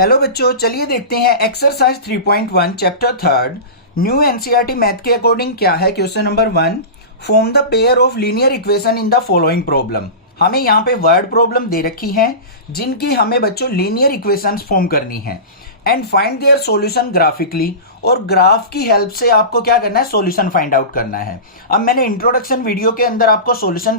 Hello बच्चों, चलिए देखते हैं exercise 3.1 chapter 3 new NCERT math के अकॉर्डिंग क्या है। Question number 1, form the pair of linear equation in the following problem. हमें यहाँ पे वर्ड प्रॉब्लम दे रखी है जिनकी हमें बच्चों लीनियर इक्वेशंस फॉर्म करनी है and find their solution graphically. और ग्राफ की हेल्प से आपको क्या करना है, सॉल्यूशन फाइंड आउट करना है। अब मैंने इंट्रोडक्शन वीडियो के अंदर आपको सॉल्यूशन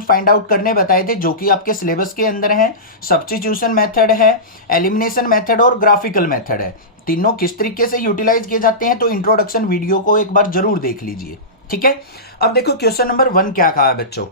फाइंड आउट करने बताए थे जो कि आपके सिलेबस के अंदर है। सब्स्टिट्यूशन मेथड है, एलिमिनेशन मेथड और ग्राफिकल मेथड है। तीनों किस तरीके से यूटिलाइज किए जाते हैं तो इंट्रोडक्शन वीडियो को एक बार जरूर देख लीजिए, ठीक है। अब देखो क्वेश्चन नंबर 1 क्या कहा है बच्चों।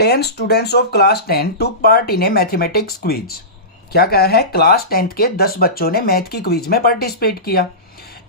10 students of class 10 took part in A mathematics quiz. क्या कहा है, क्लास 10th के 10 बच्चों ने मैथ की क्विज में पार्टिसिपेट किया।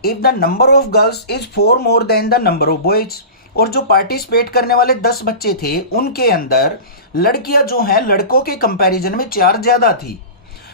If the number of girls is 4 more then the number of boys. और जो पार्टिसिपेट करने वाले 10 बच्चे थे उनके अंदर लड़कियां जो हैं लड़कों के कंपैरिजन में 4 ज्यादा थी।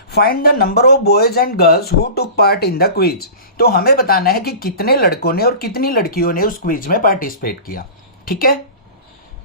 Find the number of boys and girls who took part in the quiz. तो हमें बताना है कि कितने लड़कों ने और कितनी लड़कियों ने उस क्विज में पार्टिसिपेट किया, ठीक है।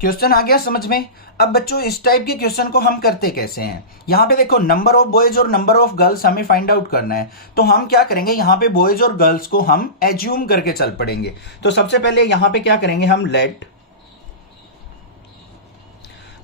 क्वेश्चन आ गया समझ में। अब बच्चों इस टाइप के क्वेश्चन को हम करते कैसे हैं, यहां पे देखो नंबर ऑफ बॉयज और नंबर ऑफ गर्ल्स हमें फाइंड आउट करना है। तो हम क्या करेंगे, यहां पे बॉयज और गर्ल्स को हम एज्यूम करके चल पड़ेंगे। तो सबसे पहले यहां पे क्या करेंगे, हम let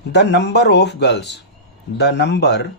the number of girls, the number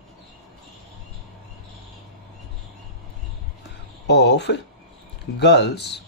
of girls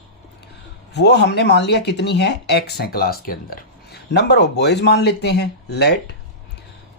वो हमने मान लिया कितनी है, x है क्लास के अंदर। नंबर ऑफ बॉयज मान लेते हैं, let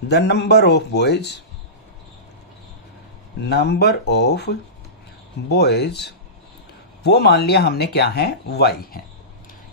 the number of boys, number of boys वो मान लिया हमने क्या है, y है।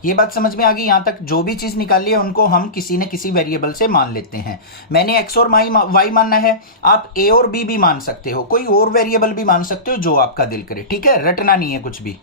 ये बात समझ में आ गई। यहां तक जो भी चीज निकाली है उनको हम किसी न किसी वेरिएबल से मान लेते हैं। मैंने x और y मानना है, आप a और b भी मान सकते हो, कोई और वेरिएबल भी मान सकते हो जो आपका दिल करे, ठीक है, रटना नहीं है कुछ भी।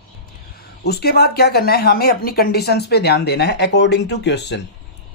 उसके बाद क्या करना है, हमें अपनी कंडीशंस पे ध्यान देना है अकॉर्डिंग टू क्वेश्चन।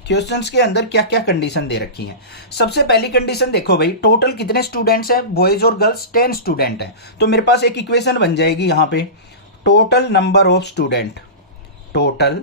क्वेश्चंस के अंदर क्या क्या कंडीशन दे रखी हैं। सबसे पहली कंडीशन देखो भाई, टोटल कितने स्टूडेंट्स हैं, बॉयज और गर्ल्स 10 स्टूडेंट हैं। तो मेरे पास एक इक्वेशन बन जाएगी यहां पे, total number of student, total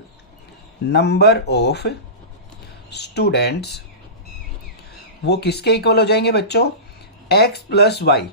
number of students वो किसके इक्वल हो जाएंगे बच्चों, x प्लस वाई।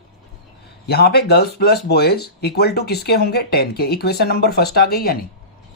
यहां पे girls plus boys equal to किसके होंगे, 10 के। इक्वेशन नंबर फर्स्ट आ गई या नहीं,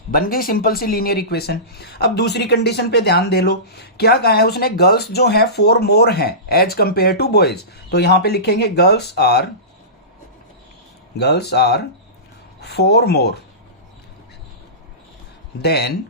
बन गई सिंपल सी लीनियर इक्वेशन। अब दूसरी कंडीशन पे ध्यान दे लो, क्या कहा है उसने, गर्ल्स जो है 4 मोर हैं एज कंपेयर टू बॉयज। तो यहां पे लिखेंगे girls are 4 more than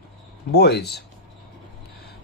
boys.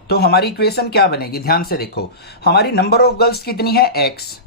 तो हमारी इक्वेशन क्या बनेगी, ध्यान से देखो, हमारी नंबर ऑफ गर्ल्स कितनी है, x।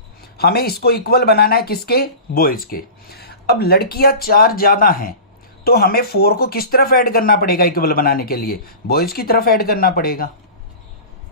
हमें इसको इक्वल बनाना है किसके, बॉयज के। अब लड़कियां 4 ज्यादा हैं तो हमें 4 को किस तरफ ऐड करना पड़ेगा इक्वल बनाने के लिए, बॉयज की तरफ ऐड करना पड़ेगा।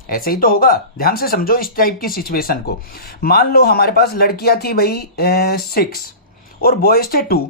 ऐसे ही तो होगा, ध्यान से समझो इस टाइप की सिचुएशन को। मान लो हमारे पास लड़कियां थी भाई 6 और बॉयज थे 2।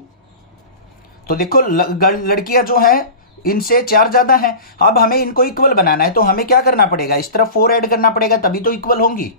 तो देखो लड़कियां जो हैं इनसे 4 ज्यादा हैं। अब हमें इनको इक्वल बनाना है तो हमें क्या करना पड़ेगा, इस तरफ 4 ऐड करना पड़ेगा, तभी तो इक्वल होंगी।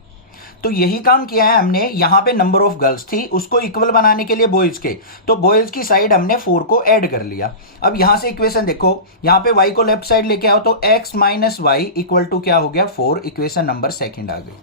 तो यही काम किया है हमने। यहां पे नंबर ऑफ गर्ल्स थी, उसको इक्वल बनाने के लिए बॉयज के, तो बॉयज की साइड हमने 4 को ऐड कर लिया। अब यहां से इक्वेशन देखो, यहां पे y को लेफ्ट साइड लेके आओ तो x minus y equal to क्या हो गया, 4। इक्वेशन नंबर 2 आ गई।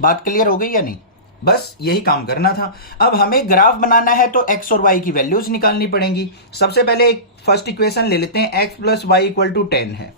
बात क्लियर हो गई या नहीं, बस यही काम करना था। अब हमें ग्राफ बनाना है तो x और y की वैल्यूज निकालनी पड़ेंगी। सबसे पहले एक फर्स्ट इक्वेशन ले लेते हैं, x plus y equal to 10 है।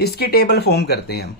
इसकी टेबल फॉर्म करते हैं हम।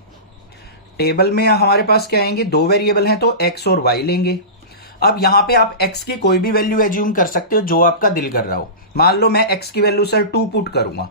टेबल में हमारे पास क्या आएंगे, 2 वेरिएबल हैं तो x और y लेंगे। अब यहां पे आप x की कोई भी वैल्यू एज्यूम कर सकते हो जो आपका दिल कर रहा हो। मान लो मैं x की वैल्यू सर 2 पुट करूंगा,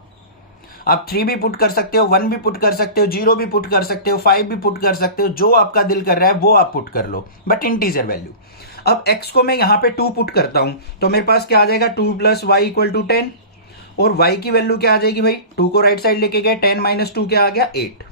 आप 3 भी पुट कर सकते हो, 1 भी पुट कर सकते हो, 0 भी पुट कर सकते हो, 5 भी पुट कर सकते हो, जो आपका दिल कर रहा है वो आप पुट कर लो, बट इंटीजर वैल्यू। अब x को मैं यहां पे 2 पुट करता हूं तो मेरे पास क्या आ जाएगा, 2 प्लस वाई इक्वल टू 10। और y की वैल्यू क्या आ जाएगी भाई, 2 को राइट साइड लेके गए, 10 माइनस 2 क्या आ गया, 8।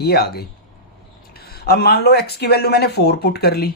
ये आ गई। अब मान लो x की वैल्यू मैंने 4 पुट कर ली,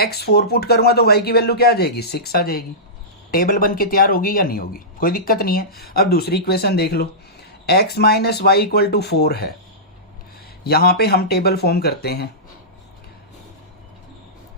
x 4 पुट करूंगा तो y की वैल्यू क्या आ जाएगी, 6 आ जाएगी। टेबल बन के तैयार होगी या नहीं होगी, कोई दिक्कत नहीं है। अब दूसरी इक्वेशन देख लो, x minus y equal to 4 है। यहां पे हम टेबल फॉर्म करते हैं,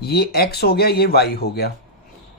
ये x हो गया, ये y हो गया।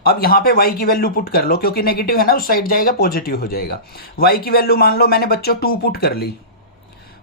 अब यहां पे y की वैल्यू पुट कर लो, क्योंकि नेगेटिव है ना, उस साइड जाएगा पॉजिटिव हो जाएगा। y की वैल्यू मान लो मैंने बच्चों 2 पुट कर ली,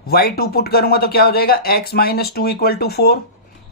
y 2 पुट करूंगा तो क्या हो जाएगा, x माइनस 2 इक्वल टू 4।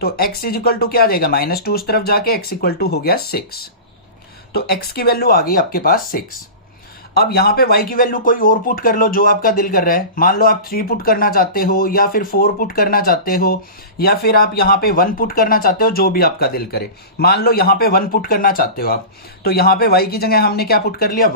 तो x इज इक्वल टू क्या आ जाएगा, -2, उस तरफ जाके x इक्वल टू हो गया 6। तो x की वैल्यू आ गई आपके पास 6। अब यहां पे y की वैल्यू कोई और पुट कर लो जो आपका दिल कर रहा है। मान लो आप 3 पुट करना चाहते हो, या फिर 4 पुट करना चाहते हो, या फिर आप यहां पे 1 पुट करना चाहते हो, जो भी आपका दिल करे। मान लो यहां पे 1 पुट करना चाहते हो आप, तो यहां पे y की जगह हमने क्या पुट कर लिया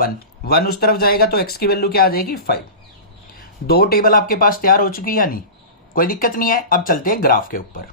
1 उस तरफ जाएगा तो x की वैल्यू क्या आ जाएगी 5। 2 टेबल आपके पास तैयार हो चुकी है या नहीं, कोई दिक्कत नहीं है। अब चलते हैं ग्राफ के ऊपर।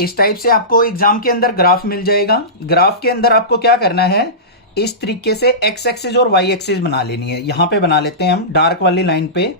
इस टाइप से आपको एग्जाम के अंदर ग्राफ मिल जाएगा। ग्राफ के अंदर आपको क्या करना है, इस तरीके से एक्स एक्सिस और वाई एक्सिस बना लेनी है। यहां पे बना लेते हैं हम डार्क वाली लाइन पे।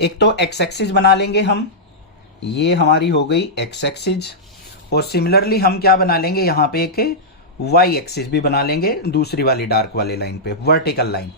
एक तो एक्स एक्सिस बना लेंगे हम, ये हमारी हो गई एक्स एक्सिस, और सिमिलरली हम क्या बना लेंगे यहां पे एक वाई एक्सिस भी बना लेंगे दूसरी वाली डार्क वाली लाइन पे, वर्टिकल लाइन।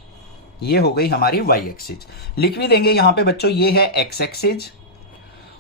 ये हो गई हमारी वाई एक्सिस। लिख भी देंगे यहां पे बच्चों, ये है एक्स एक्सिस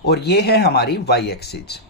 और ये है हमारी वाई एक्सिस।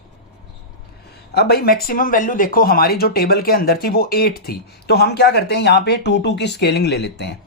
अब भाई मैक्सिमम वैल्यू देखो हमारी जो टेबल के अंदर थी वो 8 थी, तो हम क्या करते हैं यहाँ पे 2 2 की स्केलिंग ले लेते हैं।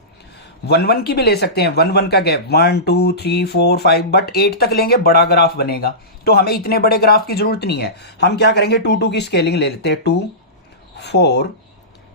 1 1 की भी ले सकते हैं, 1 1 का गैप 1 2 3 4 5, बट 8 तक लेंगे बड़ा ग्राफ बनेगा, तो हमें इतने बड़े ग्राफ की जरूरत नहीं है। हम क्या करेंगे 2 2 की स्केलिंग ले लेते हैं, 2 4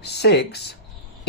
6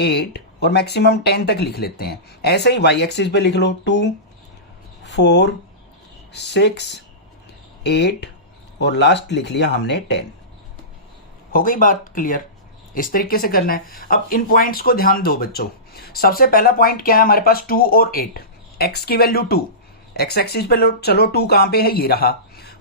8 और मैक्सिमम 10 तक लिख लेते हैं। ऐसे ही वाई एक्सिस पे लिख लो 2 4 6 8 और लास्ट लिख लिया हमने 10। हो गई बात क्लियर? इस तरीके से करना है। अब इन पॉइंट्स को ध्यान दो बच्चों। सबसे पहला पॉइंट क्या है हमारे पास 2 और 8, x की वैल्यू 2, x एक्सिस पे चलो 2 कहां पे है, ये रहा।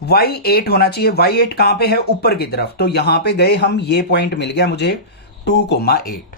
y 8 होना चाहिए, y 8 कहां पे है, ऊपर की तरफ, तो यहां पे गए हम, ये पॉइंट मिल गया मुझे 2,8।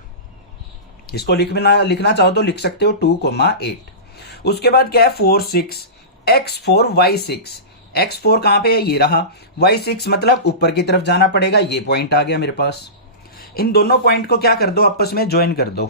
इसको लिखना चाहो तो लिख सकते हो 2,8। उसके बाद क्या है 4 6, x4 y6, x4 कहां पे है, ये रहा। y6 मतलब ऊपर की तरफ जाना पड़ेगा, ये पॉइंट आ गया मेरे पास। इन दोनों पॉइंट को क्या कर दो, आपस में ज्वाइन कर दो।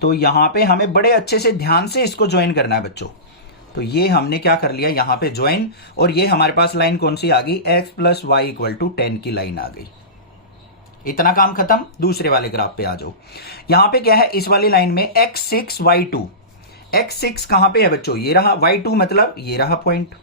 तो यहां पे हमें बड़े अच्छे से ध्यान से इसको ज्वाइन करना है बच्चों। तो ये हमने क्या कर लिया यहां पे ज्वाइन, और ये हमारे पास लाइन कौन सी आ गई, x + y = 10 की लाइन आ गई। इतना काम खत्म। दूसरे वाले ग्राफ पे आ जाओ। यहां पे क्या है, इस वाली लाइन में x6 y2, x6 कहां पे है बच्चों, ये रहा, y2 मतलब ये रहा पॉइंट।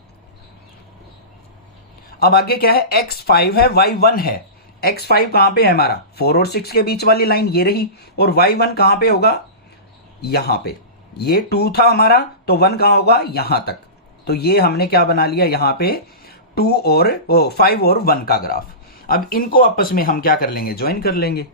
अब आगे क्या है, x5 है y1 है। x5 कहां पे है हमारा, 4 और 6 के बीच वाली लाइन ये रही, और y1 कहां पे होगा, यहां पे। ये 2 था हमारा, तो 1 कहां होगा, यहां तक। तो ये हमने क्या बना लिया यहां पे 5 और 1 का ग्राफ। अब इनको आपस में हम क्या कर लेंगे, ज्वाइन कर लेंगे।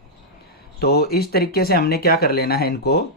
तो इस तरीके से हमने क्या कर लेना है, इनको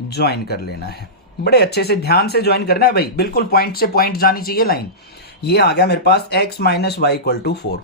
ज्वाइन कर लेना है। बड़े अच्छे से ध्यान से ज्वाइन करना है भाई, बिल्कुल पॉइंट से पॉइंट जानी चाहिए लाइन। ये आ गया मेरे पास x - y = 4।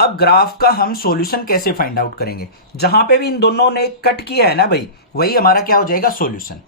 अब ग्राफ का हम सॉल्यूशन कैसे फाइंड आउट करेंगे, जहां पे भी इन दोनों ने कट किया है ना भाई, वही हमारा क्या हो जाएगा, सॉल्यूशन।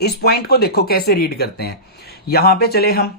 इस पॉइंट को देखो कैसे रीड करते हैं। यहां पे चले हम,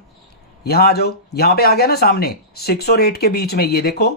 यहां आ जाओ, यहां पे आ गया ना सामने 6 और 8 के बीच में, ये देखो,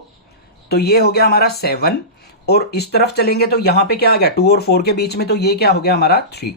तो ये हो गया हमारा 7, और इस तरफ चलेंगे तो यहां पे क्या आ गया 2 और 4 के बीच में, तो ये क्या हो गया हमारा 3।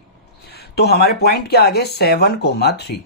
तो हमारे पॉइंट क्या आ गए 7,3।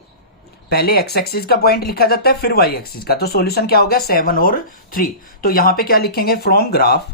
पहले एक्स एक्सिस का पॉइंट लिखा जाता है, फिर वाई एक्सिस का, तो सॉल्यूशन क्या हो गया 7 और 3। तो यहां पे क्या लिखेंगे, from graph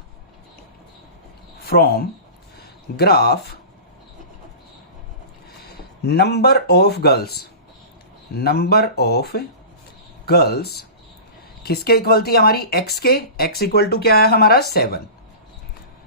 number of girls किसके इक्वल थी हमारी, एक्स के। एक्स इक्वल टू क्या है हमारा 7,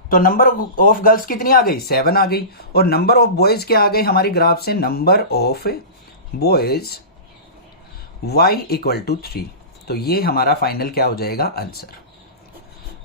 तो नंबर ऑफ गर्ल्स कितनी आ गई, 7 आ गई। और नंबर ऑफ बॉयज क्या आ गई हमारी ग्राफ से, नंबर ऑफ बॉयज y = 3। तो ये हमारा फाइनल क्या हो जाएगा, आंसर।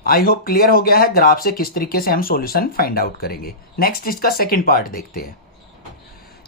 आई होप क्लियर हो गया है ग्राफ से किस तरीके से हम सॉल्यूशन फाइंड आउट करेंगे। नेक्स्ट इसका सेकंड पार्ट देखते हैं।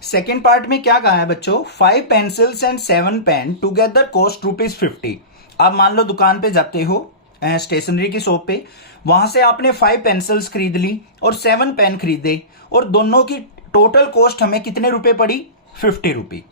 सेकंड पार्ट में क्या कहा है बच्चों, 5 pencils and 7 pen together cost ₹50। आप मान लो दुकान पे जाते हो, स्टेशनरी की शॉप पे, वहां से आपने 5 पेंसिल्स खरीद ली और 7 पेन खरीदे, और दोनों की टोटल कॉस्ट हमें कितने रुपए पड़ी, ₹50।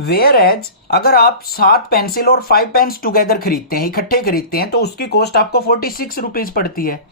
वेयर एज अगर आप 7 पेंसिल और 5 पेन्स टुगेदर खरीदते हैं, इकट्ठे खरीदते हैं, तो उसकी कॉस्ट आपको ₹46 पड़ती है।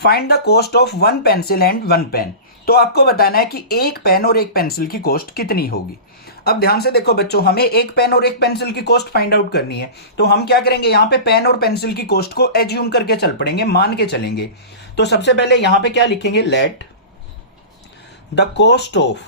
Find the cost of 1 pencil and 1 pen. तो आपको बताना है कि एक पेन और एक पेंसिल की कॉस्ट कितनी होगी। अब ध्यान से देखो बच्चों, हमें एक पेन और एक पेंसिल की कॉस्ट फाइंड आउट करनी है, तो हम क्या करेंगे, यहां पे पेन और पेंसिल की कॉस्ट को एज्यूम करके चल पड़ेंगे, मान के चलेंगे। तो सबसे पहले यहां पे क्या लिखेंगे, late the cost of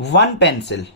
1 pencil,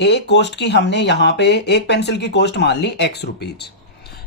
एक कॉस्ट की हमने यहां पे एक पेंसिल की कॉस्ट मान ली ₹X।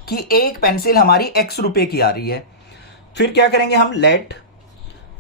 कि एक पेंसिल हमारी x रुपए की आ रही है। फिर क्या करेंगे हम, let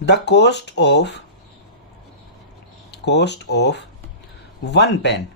the cost of one pen,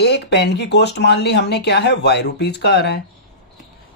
एक पेन की कॉस्ट मान ली हमने क्या है, y रुपीज का आ रहा है,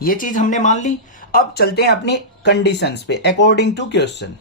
ये चीज हमने मान ली। अब चलते हैं अपनी कंडीशंस पे अकॉर्डिंग टू क्वेश्चन।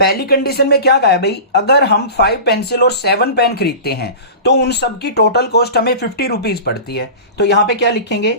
पहली कंडीशन में क्या कहा है भाई, अगर हम 5 पेंसिल और 7 पेन खरीदते हैं तो उन सब की टोटल कॉस्ट हमें 50 रुपीज पड़ती है। तो यहां पे क्या लिखेंगे,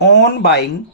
on buying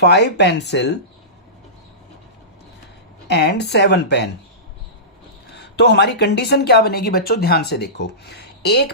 5 pencil and 7 pen. तो हमारी कंडीशन क्या बनेगी बच्चों, ध्यान से देखो। एक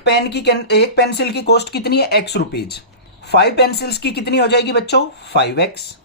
पेंसिल की कॉस्ट कितनी है, x रुपीज। 5 पेंसिल्स की कितनी हो जाएगी बच्चों, 5x।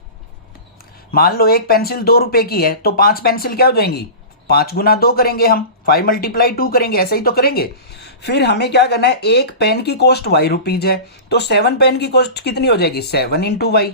मान लो एक पेंसिल 2 रुपए की है तो 5 पेंसिल क्या हो जाएंगी, 5 गुना 2 करेंगे हम, 5 मल्टीप्लाई 2 करेंगे, ऐसे ही तो करेंगे। फिर हमें क्या करना है, एक पेन की कॉस्ट y रुपीज है तो 7 पेन की कॉस्ट कितनी हो जाएगी, 7 इंटू y।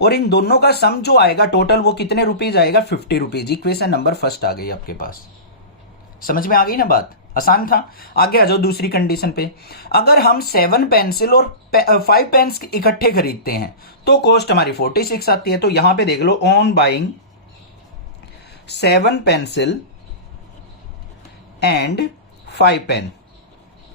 और इन दोनों का सम जो आएगा टोटल वो कितने रुपीज आएगा, 50 रुपीज। इक्वेशन नंबर फर्स्ट आ गई आपके पास। समझ में आ गई ना बात, आसान था। आगे आ जाओ दूसरी कंडीशन पे। अगर हम 7 पेंसिल और 5 पेन्स इकट्ठे खरीदते हैं तो कॉस्ट हमारी 46 आती है। तो यहां पे देख लो, on buying 7 pencil and 5 pen.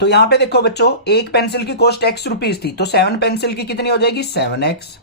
तो यहां पे देखो बच्चों, एक पेंसिल की कॉस्ट x रुपीज थी तो 7 पेंसिल की कितनी हो जाएगी, 7x।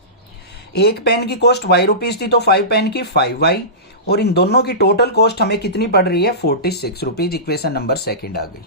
एक पेन की कॉस्ट y रुपीज थी तो 5 पेन की 5y। और इन दोनों की टोटल कॉस्ट हमें कितनी पड़ रही है, 46 रुपीज। इक्वेशन नंबर सेकंड आ गई।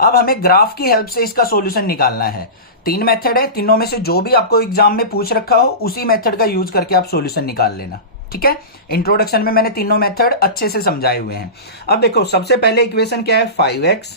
अब हमें ग्राफ की हेल्प से इसका सॉल्यूशन निकालना है। 3 मेथड है, तीनों में से जो भी आपको एग्जाम में पूछ रखा हो उसी मेथड का यूज करके आप सॉल्यूशन निकाल लेना, ठीक है। इंट्रोडक्शन में मैंने तीनों मेथड अच्छे से समझाए हुए हैं। अब देखो, सबसे पहले इक्वेशन क्या है, 5x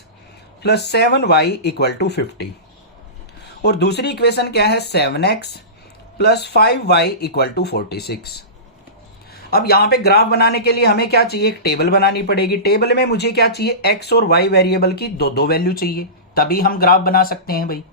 plus 7y equal to 50। और दूसरी इक्वेशन क्या है, 7x plus 5y equal to 46। अब यहां पे ग्राफ बनाने के लिए हमें क्या चाहिए, एक टेबल बनानी पड़ेगी। टेबल में मुझे क्या चाहिए, x और y वेरिएबल की दो वैल्यू चाहिए, तभी हम ग्राफ बना सकते हैं भाई।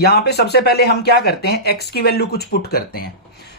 यहां पे सबसे पहले हम क्या करते हैं, x की वैल्यू कुछ पुट करते हैं।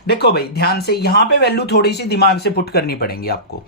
देखो भाई ध्यान से, यहां पे वैल्यू थोड़ी सी दिमाग से पुट करनी पड़ेंगी आपको।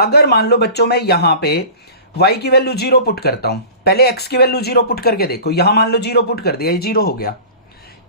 अगर मान लो बच्चों मैं यहां पे y की वैल्यू 0 पुट करता हूं, पहले x की वैल्यू 0 पुट करके देखो। यहां मान लो 0 पुट कर दिया, ये 0 हो गया।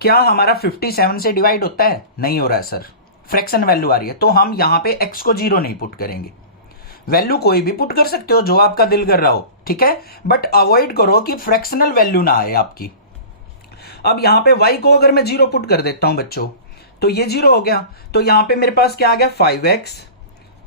क्या हमारा 57 से डिवाइड होता है, नहीं हो रहा है सर, फ्रैक्शन वैल्यू आ रही है। तो हम यहां पे x को 0 नहीं पुट करेंगे। वैल्यू कोई भी पुट कर सकते हो जो आपका दिल कर रहा हो, ठीक है, बट अवॉइड करो कि फ्रैक्शनल वैल्यू ना आए आपकी। अब यहां पे y को अगर मैं 0 पुट कर देता हूं बच्चों, तो ये 0 हो गया। तो यहां पे मेरे पास क्या आ गया, 5x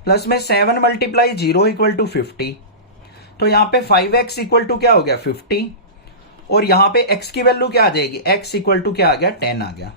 प्लस में 7 मल्टीप्लाई 0 इक्वल टू 50। तो यहां पे 5x इक्वल टू क्या हो गया, 50। और यहां पे x की वैल्यू क्या आ जाएगी, x इक्वल टू क्या आ गया, 10 आ गया।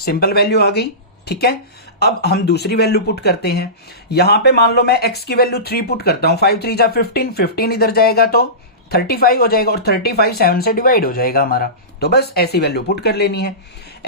सिंपल वैल्यू आ गई, ठीक है। अब हम दूसरी वैल्यू पुट करते हैं। यहां पे मान लो मैं x की वैल्यू 3 पुट करता हूं, 5 3 जा 15, 15 इधर जाएगा तो 35 हो जाएगा, और 35 7 से डिवाइड हो जाएगा हमारा। तो बस ऐसी वैल्यू पुट कर लेनी है।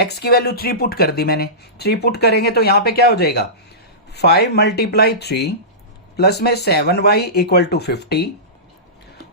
x की वैल्यू 3 पुट कर दी मैंने, 3 पुट करेंगे तो यहां पे क्या हो जाएगा, 5 मल्टीप्लाई 3 प्लस में 7y इक्वल टू 50,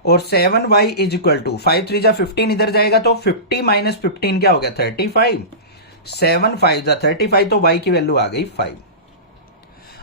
और 7y इज इक्वल टू 5 3 जा 15 इधर जाएगा तो 50 माइनस 15 क्या हो गया, 35। 7 5 जा 35, तो y की वैल्यू आ गई 5।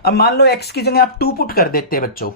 अब मान लो x की जगह आप 2 पुट कर देते बच्चों,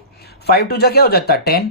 5 2 जा क्या हो जाता, 10।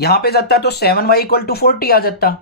यहां पे जाता तो 7y इक्वल टू 40 आ जाता,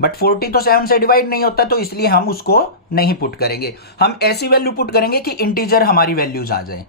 बट 40 तो 7 से डिवाइड नहीं होता, तो इसलिए हम उसको नहीं पुट करेंगे। हम ऐसी वैल्यू पुट करेंगे कि इंटीजर हमारी वैल्यूज आ जाए।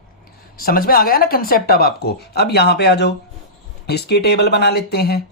समझ में आ गया ना कंसेप्ट अब आपको। अब यहां पे आ जाओ, इसकी टेबल बना लेते हैं।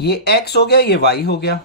ये x हो गया, ये y हो गया।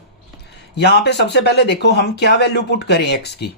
यहां पे सबसे पहले देखो हम क्या वैल्यू पुट करें x की।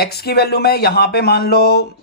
x की वैल्यू में यहां पे मान लो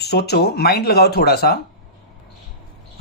सोचो, माइंड लगाओ थोड़ा सा,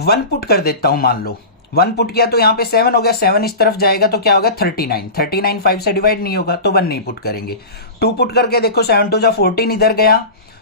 1 पुट कर देता हूं। मान लो 1 पुट किया तो यहां पे 7 हो गया, 7 इस तरफ जाएगा तो क्या होगा, 39। 39 5 से डिवाइड नहीं होगा तो 1 नहीं पुट करेंगे। 2 पुट करके देखो, 7 2 जा 14 इधर गया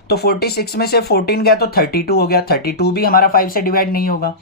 तो 46 में से 14 गया तो 32 हो गया, 32 भी हमारा 5 से डिवाइड नहीं होगा।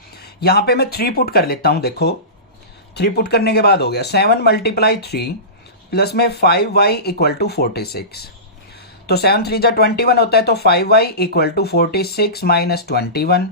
यहां पे मैं 3 पुट कर लेता हूं, देखो 3 पुट करने के बाद हो गया 7 मल्टीप्लाई 3 प्लस में 5y इक्वल टू 46। तो 7 3 जा 21 होता है, तो 5y इक्वल टू 46 माइनस 21,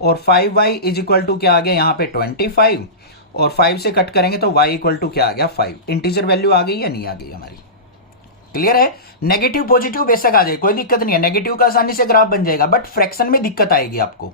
और 5y इज इक्वल टू क्या आ गया यहाँ पे 25, और 5 से कट करेंगे तो y इक्वल टू क्या आ गया 5। इंटीजर वैल्यू आ गई या नहीं आ गई हमारी, क्लियर है। नेगेटिव पॉजिटिव बेशक आ जाए, कोई दिक्कत नहीं है, नेगेटिव का आसानी से ग्राफ बन जाएगा, बट फ्रैक्शन में दिक्कत आएगी आपको।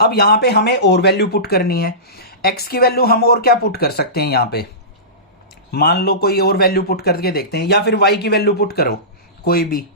अब यहां पे हमें और वैल्यू पुट करनी है। x की वैल्यू हम और क्या पुट कर सकते हैं, यहां पे मान लो कोई और वैल्यू पुट करके देखते हैं, या फिर y की वैल्यू पुट करो कोई भी,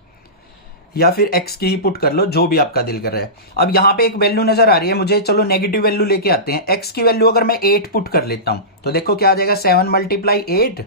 या फिर x की ही पुट कर लो, जो भी आपका दिल कर रहा है। अब यहाँ पे एक वैल्यू नजर आ रही है मुझे, चलो नेगेटिव वैल्यू लेके आते हैं। x की वैल्यू अगर मैं 8 पुट कर लेता हूं तो देखो क्या आ जाएगा, 7 मल्टीप्लाई 8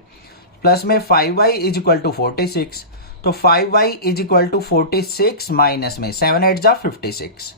प्लस में 5y इज इक्वल टू 46। तो 5y is equal to 46 minus में 7 8 जा 56।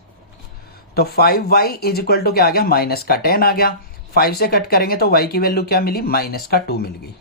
तो 5y इज इक्वल टू क्या आ गया, माइनस का 10 आ गया। 5 से कट करेंगे तो y की वैल्यू क्या मिली, माइनस का 2 मिल गई।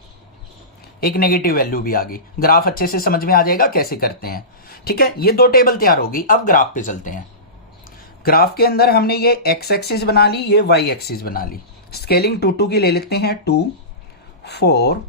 एक नेगेटिव वैल्यू भी आ गई। ग्राफ अच्छे से समझ में आ जाएगा कैसे करते हैं, ठीक है। ये दो टेबल तैयार होगी। अब ग्राफ पे चलते हैं। ग्राफ के अंदर हमने ये x एक्सिस बना ली, ये y एक्सिस बना ली। स्केलिंग 2 2 की ले लेते हैं, 2 4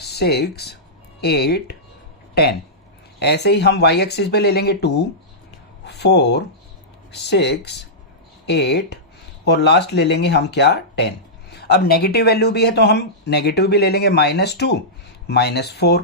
6 8 10। ऐसे ही हम y एक्सिस पे ले लेंगे 2 4 6 8 और लास्ट ले लेंगे हम क्या, 10। अब नेगेटिव वैल्यू भी है तो हम नेगेटिव भी ले लेंगे, -2 -4।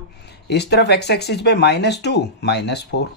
इस तरफ x एक्सिस पे -2 -4।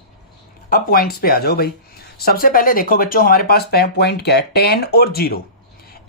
अब पॉइंट्स पे आ जाओ भाई। सबसे पहले देखो बच्चों हमारे पास पॉइंट क्या है, 10 और 0।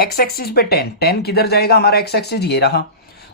x एक्सिस पे 10 किधर जाएगा, हमारा x एक्सिस ये रहा।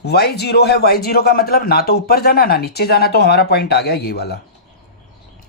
y 0 है, y 0 का मतलब ना तो ऊपर जाना ना नीचे जाना, तो हमारा पॉइंट आ गया ये वाला।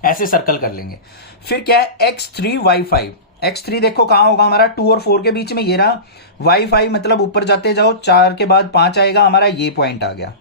ऐसे सर्कल कर लेंगे। फिर क्या है, x3 y5। x3 देखो कहां होगा हमारा, 2 और 4 के बीच में ये रहा। y5 मतलब ऊपर जाते जाओ, 4 के बाद 5 आएगा, हमारा ये पॉइंट आ गया।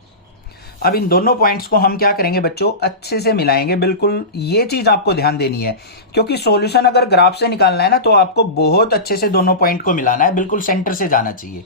अब इन दोनों पॉइंट्स को हम क्या करेंगे बच्चों, अच्छे से मिलाएंगे। बिल्कुल ये चीज आपको ध्यान देनी है, क्योंकि सॉल्यूशन अगर ग्राफ से निकालना है ना तो आपको बहुत अच्छे से दोनों पॉइंट को मिलाना है, बिल्कुल सेंटर से जाना चाहिए।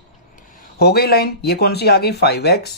हो गई लाइन, ये कौन सी आ गई, 5x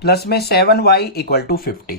प्लस में 7y इक्वल टू 50।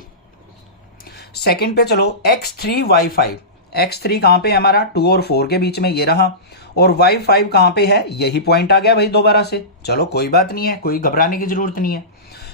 सेकेंड पे चलो, x3 y5। x3 कहां पे हमारा, 2 और 4 के बीच में ये रहा, और y5 कहां पे है, यही पॉइंट आ गया भाई दोबारा से। चलो कोई बात नहीं है, कोई घबराने की जरूरत नहीं है।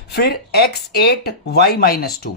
फिर x8 y-2।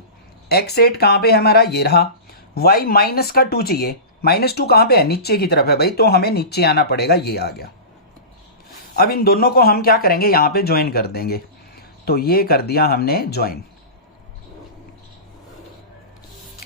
x8 कहां पे है हमारा, ये रहा। y माइनस का 2 चाहिए, -2 कहां पे है, नीचे की तरफ है भाई, तो हमें नीचे आना पड़ेगा, ये आ गया। अब इन दोनों को हम क्या करेंगे, यहां पे ज्वाइन कर देंगे। तो ये कर दिया हमने ज्वाइन,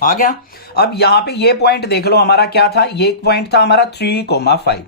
आ गया। अब यहां पे ये पॉइंट देख लो हमारा क्या था, ये पॉइंट था हमारा 3,5।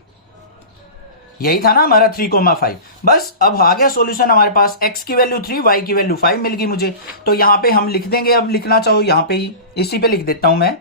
यही था ना हमारा 3,5। बस अब आ गया सॉल्यूशन हमारे पास। x की वैल्यू 3, y की वैल्यू 5 मिल गई मुझे। तो यहां पे हम लिख देंगे, अब लिखना चाहो यहां पे ही, इसी पे लिख देता हूं मैं।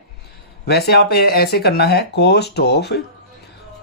वैसे आप ऐसे करना है, कॉस्ट ऑफ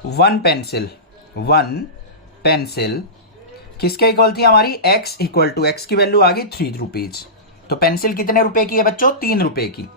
1 पेंसिल किसके इक्वल थी हमारी, x इक्वल टू, x की वैल्यू आ गई 3 रुपीज। तो पेंसिल कितने रुपए की है बच्चों, 3 रुपए की।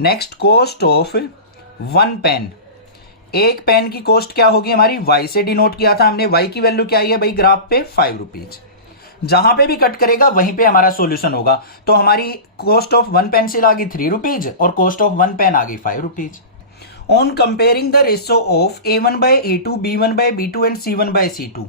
Next, cost of 1 pen. एक पेन की कॉस्ट क्या होगी हमारी, y से डिनोट किया था हमने। y की वैल्यू क्या आई है भाई ग्राफ पे, 5 रुपीज। जहां पे भी कट करेगा वहीं पे हमारा सॉल्यूशन होगा। तो हमारी कॉस्ट ऑफ 1 पेंसिल आ गई 3 रुपीज और कॉस्ट ऑफ 1 पेन आ गई 5 rupees. On comparing the ratio of a1/a2, b1/b2 and c1/c2,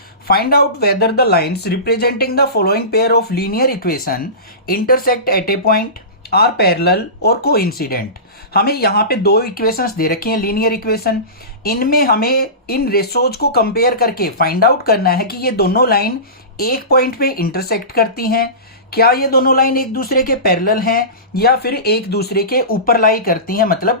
find out whether the lines representing the following pair of linear equation intersect at a point, are parallel और coincident। हमें यहाँ पे दो equations दे रखी हैं, linear equation. इनमें हमें इन रेशोज को कंपेयर करके फाइंड आउट करना है कि ये दोनों लाइन एक पॉइंट पे इंटरसेक्ट करती हैं, क्या ये दोनों लाइन एक दूसरे के पैरेलल हैं या फिर एक दूसरे के ऊपर लाई करती हैं, मतलब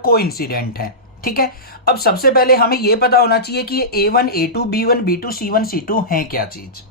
कोइंसिडेंट हैं। ठीक है, अब सबसे पहले हमें यह पता होना चाहिए कि ये A1, A2, B1, B2, C1, C2 है क्या चीज।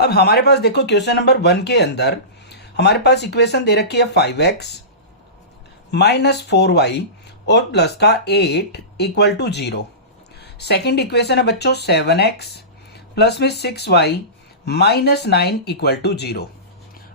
अब हमारे पास देखो क्वेश्चन नंबर 1 के अंदर हमारे पास इक्वेशन दे रखी है 5x माइनस 4y और प्लस का 8 इक्वल टू 0। सेकेंड इक्वेशन है बच्चों 7x प्लस में 6y माइनस 9 इक्वल टू 0।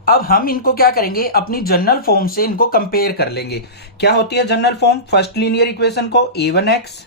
अब हम इनको क्या करेंगे, अपनी जनरल फॉर्म से इनको कंपेयर कर लेंगे। क्या होती है general form, first linear equation को a1x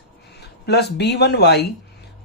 plus b1y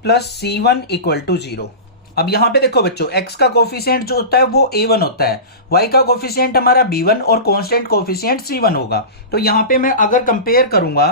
plus c1 equal to 0। अब यहां पे देखो बच्चों, x का कोफिशिएंट जो होता है वो a1 होता है, y का कोफिशिएंट हमारा b1 और कांस्टेंट कोफिशिएंट c1 होगा। तो यहां पे मैं अगर कंपेयर करूंगा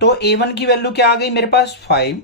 तो a1 की वैल्यू क्या आ गई मेरे पास 5,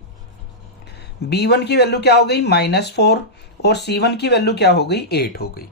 b1 की वैल्यू क्या हो गई -4 और c1 की वैल्यू क्या हो गई 8 हो गई।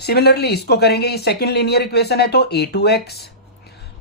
सिमिलरली इसको करेंगे, ये सेकेंड लीनियर इक्वेशन है तो a2x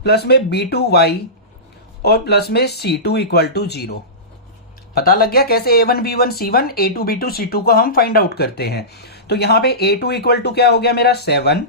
प्लस में b2y और प्लस में c2 इक्वल टू 0। पता लग गया कैसे a1 b1 c1 a2 b2 c2 को हम फाइंड आउट करते हैं। तो यहां पे a2 इक्वल टू क्या हो गया मेरा 7,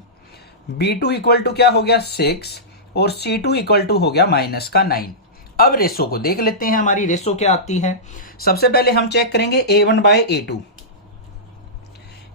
b2 इक्वल टू क्या हो गया 6 और c2 इक्वल टू हो गया -9। अब रेशो को देख लेते हैं, हमारी रेशो क्या आती है। सबसे पहले हम चेक करेंगे a1 बाय a2।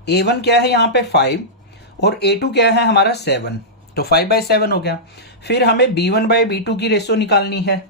a1 क्या है यहाँ पे 5 और A2 क्या है हमारा 7, तो 5/7 हो गया। फिर हमें B1/B2 की रेशो निकालनी है।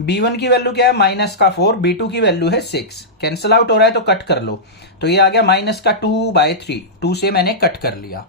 B1 की वैल्यू क्या है -4, B2 की वैल्यू है 6। कैंसिल आउट हो रहा है तो कट कर लो, तो ये आ गया -2/3, 2 से मैंने कट कर लिया।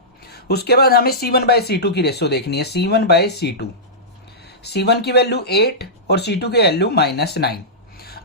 उसके बाद हमें C1/C2 की रेशो देखनी है, C1/C2। C1 की वैल्यू 8 और C2 की वैल्यू -9।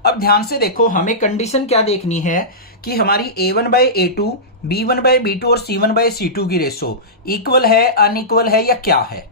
अब ध्यान से देखो, हमें कंडीशन क्या देखनी है कि हमारी A1/A2, B1/B2 और C1/C2 की रेशो इक्वल है, अनइक्वल है या क्या है।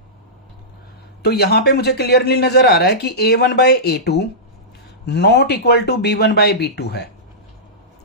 तो यहां पे मुझे क्लियरली नजर आ रहा है कि A1/A2 not equal to B1/B2 है।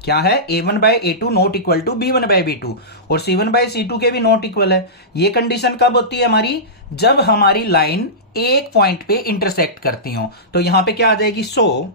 क्या है? A1/A2 not equal to B1/B2 और C1/C2 के भी नॉट इक्वल है। ये कंडीशन कब होती है हमारी? जब हमारी लाइन एक पॉइंट पे इंटरसेक्ट करती हो। तो यहां पे क्या आ जाएगी? So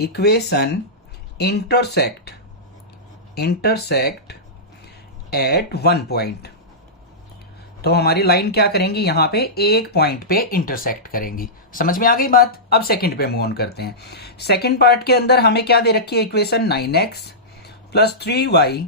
equation intersect at one point. तो हमारी लाइन क्या करेंगी? यहां पे एक पॉइंट पे इंटरसेक्ट करेंगी। समझ में आ गई बात? अब सेकंड पे मूव ऑन करते हैं। सेकंड पार्ट के अंदर हमें क्या दे रखी है equation? 9x plus 3y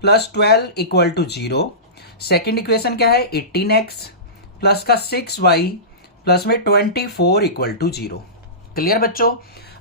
plus 12 equal to 0। Second equation क्या है? 18x प्लस का 6y प्लस में 24 इक्वल टू 0। क्लियर बच्चों?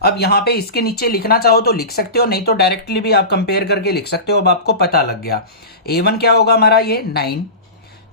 अब यहां पे इसके नीचे लिखना चाहो तो लिख सकते हो, नहीं तो डायरेक्टली भी आप कंपेयर करके लिख सकते हो। अब आपको पता लग गया A1 क्या होगा हमारा? ये 9,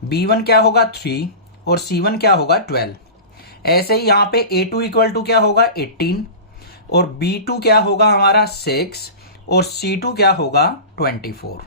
B1 क्या होगा? 3 और C1 क्या होगा? 12। ऐसे ही यहां पे A2 इक्वल टू क्या होगा? 18 और B2 क्या होगा हमारा? 6 और C2 क्या होगा? 24।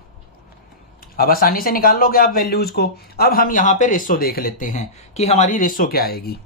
अब आसानी से निकाल लोगे आप वैल्यूज को। अब हम यहां पे रेशो देख लेते हैं कि हमारी रेशो क्या आएगी।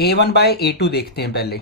A1/A2 देखते हैं पहले।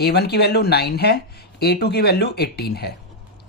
A1 की वैल्यू 9 है, A2 की वैल्यू 18 है।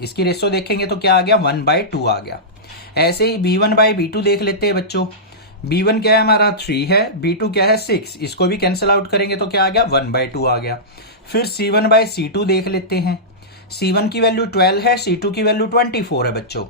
इसकी रेशो देखेंगे तो क्या आ गया? 1/2 आ गया। ऐसे ही B1/B2 देख लेते हैं बच्चों। B1 क्या है हमारा? 3 है, B2 क्या है? 6। इसको भी कैंसिल आउट करेंगे तो क्या आ गया? 1/2 आ गया। फिर C1/C2 देख लेते हैं। C1 की वैल्यू 12 है, C2 की वैल्यू 24 है बच्चों।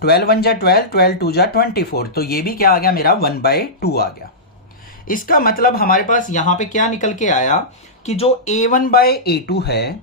12 1 जा 12, 12 2 जा 24, तो ये भी क्या आ गया मेरा? 1/2 आ गया। इसका मतलब हमारे पास यहां पे क्या निकल के आया कि जो A1/A2 है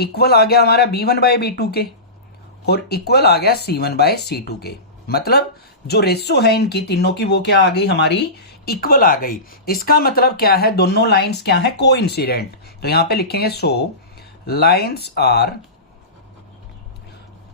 इक्वल आ गया हमारा B1/B2 के और इक्वल आ गया C1/C2 के। मतलब जो रेशो है इनकी तीनों की वो क्या आ गई हमारी? इक्वल आ गई। इसका मतलब क्या है? दोनों लाइंस क्या है? कोइंसिडेंट। तो यहां पे लिखेंगे सो लाइंस आर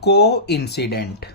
कोइंसिडेंट।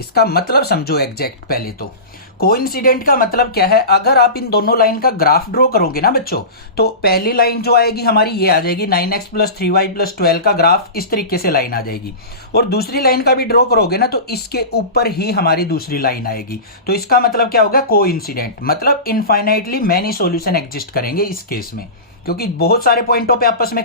इसका मतलब समझो एग्जैक्ट। पहले तो कोइंसिडेंट का मतलब क्या है? अगर आप इन दोनों लाइन का ग्राफ ड्रॉ करोगे ना बच्चों, तो पहली लाइन जो आएगी हमारी ये आ जाएगी 9x प्लस 3y प्लस 12 का ग्राफ। इस तरीके से लाइन आ जाएगी। और दूसरी लाइन का भी ड्रॉ करोगे ना तो इसके ऊपर ही हमारी दूसरी लाइन आएगी। तो इसका मतलब क्या होगा? कोइंसिडेंट। मतलब इनफाइनाइटली मैनी सॉल्यूशन एग्जिस्ट करेंगे इस केस में, क्योंकि बहुत सारे पॉइंटों पे आपस में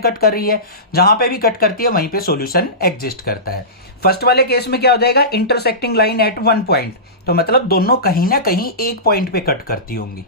कट कर रही है। जहां पे भी कट करती है वहीं पे सॉल्यूशन एग्जिस्ट करता है। फर्स्ट वाले केस में क्या हो जाएगा? Intersecting line at one point. तो मतलब दोनों कहीं ना कहीं एक पॉइंट पे कट करती होंगी।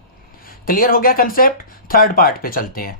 क्लियर हो गया कंसेप्ट? थर्ड पार्ट पे चलते हैं।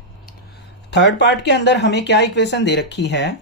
थर्ड पार्ट के अंदर हमें क्या इक्वेशन दे रखी है?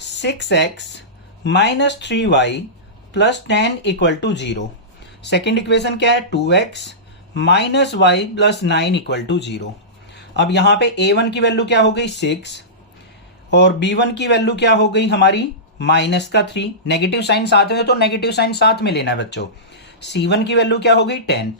6x minus 3y plus 10 equal to 0। Second equation क्या है? 2x minus y plus 9 equal to 0। अब यहां पे A1 की वैल्यू क्या हो गई? 6 और B1 की वैल्यू क्या हो गई हमारी? -3। नेगेटिव साइन साथ में, तो नेगेटिव साइन साथ में लेना है बच्चों। C1 की वैल्यू क्या हो गई? 10।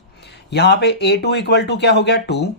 यहां पे A2 इक्वल टू क्या हो गया? 2।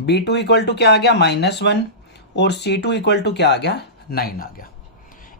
B2 इक्वल टू क्या आ गया? -1 और C2 इक्वल टू क्या आ गया? 9 आ गया।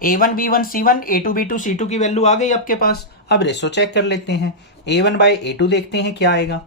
A1 B1 C1, A2 B2 C2 की वैल्यू आ गई आपके पास। अब रेशो चेक कर लेते हैं। A1/A2 देखते हैं क्या आएगा।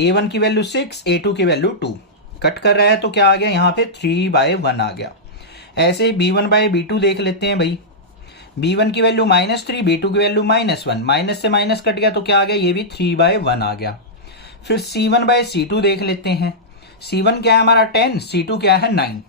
A1 की वैल्यू 6, A2 की वैल्यू 2। कट कर रहा है तो क्या आ गया? यहां पे 3/1 आ गया। ऐसे ही B1/B2 देख लेते हैं भाई। B1 की वैल्यू -3, B2 की वैल्यू -1। माइनस से माइनस कट गया तो क्या आ गया? ये भी 3/1 आ गया। फिर C1/C2 देख लेते हैं। C1 क्या है हमारा? 10, C2 क्या है? 9।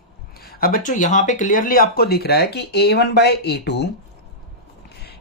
अब बच्चों यहां पे क्लियरली आपको दिख रहा है कि A1/A2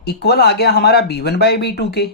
इक्वल आ गया हमारा B1/B2 के,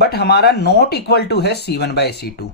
बट हमारा नॉट इक्वल टू है C1/C2।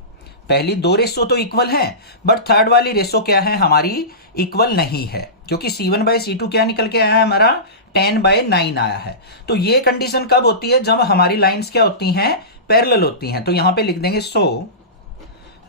पहली दो रेशो तो इक्वल है, बट थर्ड वाली रेशो क्या है हमारी? इक्वल नहीं है, क्योंकि C1/C2 क्या निकल के आया है हमारा? 10/9 आया है। तो ये कंडीशन कब होती है? जब हमारी लाइंस क्या होती हैं? पैरेलल होती हैं। तो यहां पे लिख देंगे so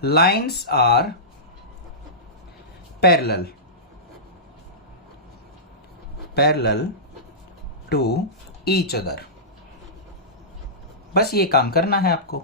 lines are parallel to each other. बस ये काम करना है आपको।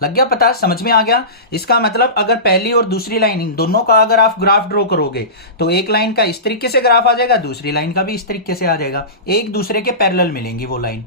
लग गया पता, समझ में आ गया। इसका मतलब अगर पहली और दूसरी लाइन इन दोनों का अगर आप ग्राफ ड्रॉ करोगे तो एक लाइन का इस तरीके से ग्राफ आ जाएगा, दूसरी लाइन का भी इस तरीके से आ जाएगा, एक दूसरे के पैरेलल मिलेंगी वो लाइन।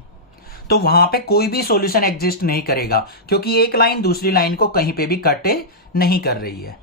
तो वहां पे कोई भी सॉल्यूशन एग्जिस्ट नहीं करेगा क्योंकि एक लाइन दूसरी लाइन को कहीं पे भी कट नहीं कर रही है।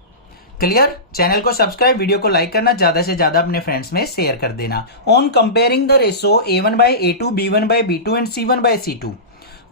क्लियर? चैनल को सब्सक्राइब, वीडियो को लाइक करना, ज्यादा से ज्यादा अपने फ्रेंड्स में शेयर कर देना। On comparing the ratio a1/a2, b1/b2 and c1/c2,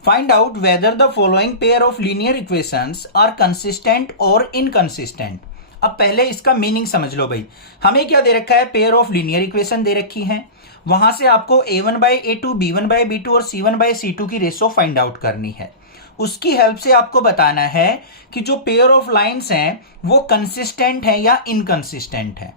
find out whether the following pair of linear equations are consistent or inconsistent। अब पहले इसका मीनिंग समझ लो भाई। हमें क्या दे रखा है? पेयर ऑफ लीनियर इक्वेशन दे रखी है, वहां से आपको a1/a2, b1/b2 और c1/c2 की रेशो फाइंड आउट करनी है। उसकी हेल्प से आपको बताना है कि जो पेयर ऑफ लाइंस हैं वो कंसिस्टेंट है या इनकंसिस्टेंट है।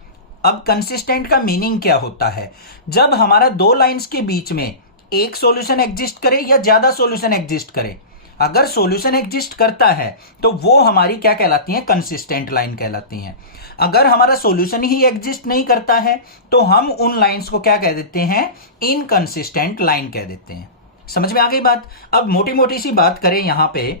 अब कंसिस्टेंट का मीनिंग क्या होता है? जब हमारा दो लाइंस के बीच में एक सॉल्यूशन एग्जिस्ट करे या ज्यादा सॉल्यूशन एग्जिस्ट करे। अगर सॉल्यूशन एग्जिस्ट करता है तो वो हमारी क्या कहलाती है? कंसिस्टेंट लाइन कहलाती हैं। अगर हमारा सॉल्यूशन ही एग्जिस्ट नहीं करता है तो हम उन लाइंस को क्या कह देते हैं? इनकंसिस्टेंट लाइन कह देते हैं। समझ में आ गई बात? अब मोटी मोटी सी बात करें यहां पे,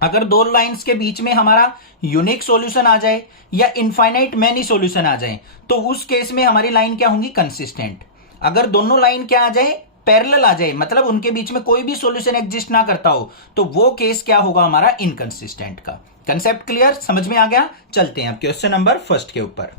अगर दो लाइंस के बीच में हमारा यूनिक सॉल्यूशन आ जाए या इनफाइनाइट मैनी सॉल्यूशन आ जाए तो उस केस में हमारी लाइन क्या होंगी? कंसिस्टेंट। अगर दोनों लाइन क्या आ जाए? पैरेलल आ जाए, मतलब उनके बीच में कोई भी सॉल्यूशन एग्जिस्ट ना करता हो, तो वो केस क्या होगा हमारा? इनकंसिस्टेंट का। Concept clear? समझ में आ गया? चलते हैं अब क्वेश्चन नंबर फर्स्ट के ऊपर।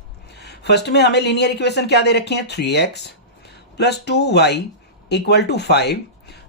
फर्स्ट में हमें लीनियर इक्वेशन क्या दे रखी है? 3x + 2y = 5।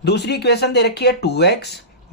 दूसरी इक्वेशन दे रखी है 2x -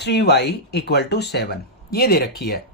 3y = 7। ये दे रखी है।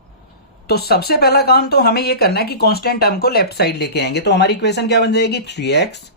तो सबसे पहला काम तो हमें ये करना है कि कांस्टेंट टर्म को लेफ्ट साइड लेके आएंगे। तो हमारी इक्वेशन क्या बन जाएगी? 3x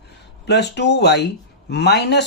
+ 2y - 5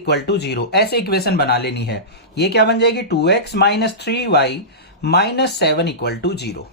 = 0। ऐसे इक्वेशन बना लेनी है। ये क्या बन जाएगी? 2x - 3y - 7 = 0।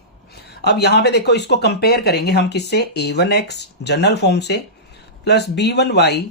अब यहां पे देखो, इसको कंपेयर करेंगे हम किससे? a1x जनरल फॉर्म से plus b1y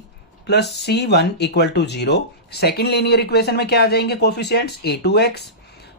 plus c1 = 0। Second linear equation में क्या आ जाएंगे कोफिशिएंट्स? a2x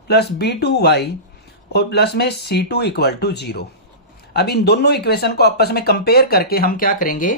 प्लस b2y और प्लस में c2 = 0। अब इन दोनों इक्वेशन को आपस में कंपेयर करके हम क्या करेंगे?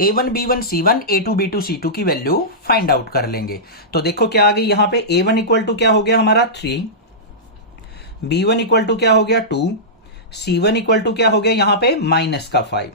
a1 b1 c1, a2 b2 c2 की वैल्यू फाइंड आउट कर लेंगे। तो देखो क्या आ गई यहां पे? a1 = क्या हो गया हमारा? 3, b1 = क्या हो गया? 2, c1 = क्या हो गया यहां पे? -5।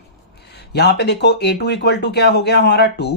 यहां पे देखो a2 = क्या हो गया हमारा? 2,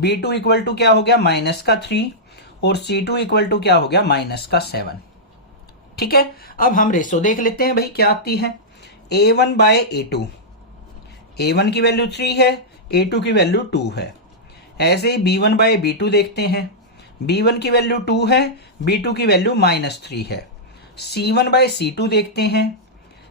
b2 = क्या हो गया? -3 और c2 = क्या हो गया? -7। ठीक है, अब हम रेशो देख लेते हैं भाई क्या आती है। a1/a2, a1 की वैल्यू 3 है, a2 की वैल्यू 2 है। ऐसे ही b1/b2 देखते हैं, b1 की वैल्यू 2 है, b2 की वैल्यू -3 है। c1/c2 देखते हैं,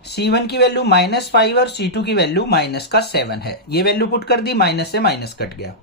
c1 की वैल्यू -5 और c2 की वैल्यू -7 है। ये वैल्यू पुट कर दी, माइनस से माइनस कट गया।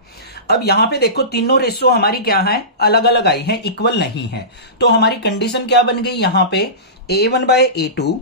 अब यहां पे देखो तीनों रेशो हमारी क्या है? अलग अलग आई है, इक्वल नहीं है। तो हमारी कंडीशन क्या बन गई यहां पे? a1/a2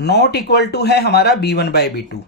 नॉट इक्वल टू है हमारा b1/b2।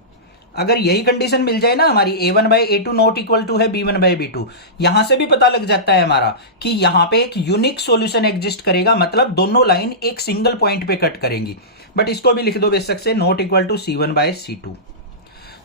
अगर यही कंडीशन मिल जाए ना हमारी, a1/a2 नॉट इक्वल टू है b1/b2, यहां से भी पता लग जाता है हमारा कि यहां पे एक यूनिक सॉल्यूशन एग्जिस्ट करेगा, मतलब दोनों लाइन एक सिंगल पॉइंट पे कट करेंगी। बट इसको भी लिख दो बेशक से, नॉट इक्वल टू c1/c2।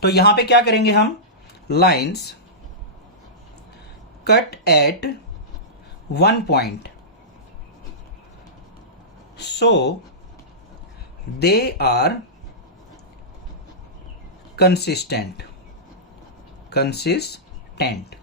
तो यहां पे क्या करेंगे हम? Lines cut at one point, so they are consistent.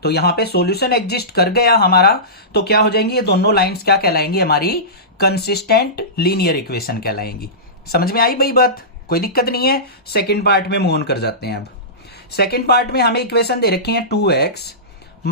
तो यहां पे सॉल्यूशन एग्जिस्ट कर गया हमारा, तो क्या हो जाएंगी ये दोनों लाइंस? क्या कहलाएंगी? हमारी कंसिस्टेंट लीनियर इक्वेशन कहलाएंगी। समझ में आई भाई बात? कोई दिक्कत नहीं है। सेकंड पार्ट में मूव ऑन कर जाते हैं। अब सेकंड पार्ट में हमें इक्वेशन दे रखी है 2x -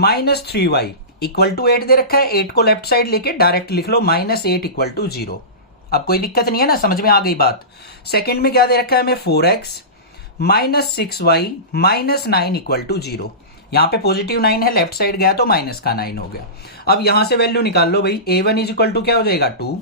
3y = 8 दे रखा है। 8 को लेफ्ट साइड लेके डायरेक्ट लिख लो, -8 = 0। अब कोई दिक्कत नहीं है ना? समझ में आ गई बात? सेकंड में क्या दे रखा है हमें? 4x - 6y - 9 = 0। यहां पे पॉजिटिव 9 है, लेफ्ट साइड गया तो माइनस का 9 हो गया। अब यहां से वैल्यू निकाल लो भाई। a1 = क्या हो जाएगा? 2,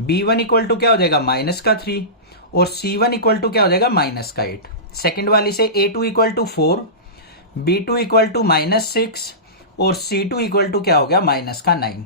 b1 = क्या हो जाएगा? -3 और c1 = क्या हो जाएगा? -8। सेकंड वाली से a2 = 4, b2 = -6 और c2 = क्या हो गया? -9।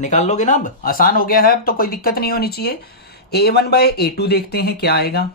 निकाल लोगे ना? अब आसान हो गया है, अब तो कोई दिक्कत नहीं होनी चाहिए। a1/a2 देखते हैं क्या आएगा।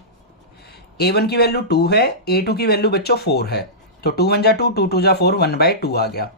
a1 की वैल्यू 2 है, a2 की वैल्यू बच्चों 4 है, तो 2 1 जा 2, 2 2 जा 4, 1/2 आ गया।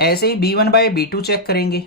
ऐसे ही b1/b2 चेक करेंगे।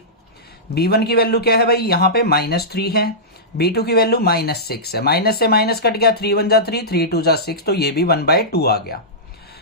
B1 की वैल्यू क्या है भाई, यहाँ पे -3 है, B2 की वैल्यू -6 है, माइनस से माइनस कट गया, 3 1 जा 3, 3 2 जा 6, तो ये भी 1/2 आ गया।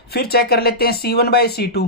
फिर चेक कर लेते हैं C1/C2,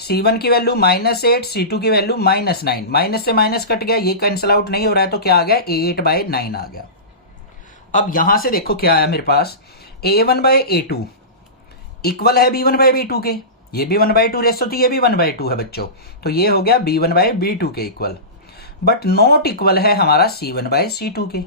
C1 की वैल्यू -8, C2 की वैल्यू -9, माइनस से माइनस कट गया, ये कैंसिल आउट नहीं हो रहा है, तो क्या आ गया, 8/9 आ गया। अब यहां से देखो क्या आया मेरे पास, A1/A2 इक्वल है B1/B2 के, ये भी 1/2 रेशो थी, ये भी 1/2 है बच्चों, तो ये हो गया B1/B2 के इक्वल, बट नॉट इक्वल है हमारा C1/C2 के।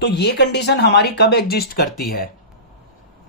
तो ये कंडीशन हमारी कब एग्जिस्ट करती है,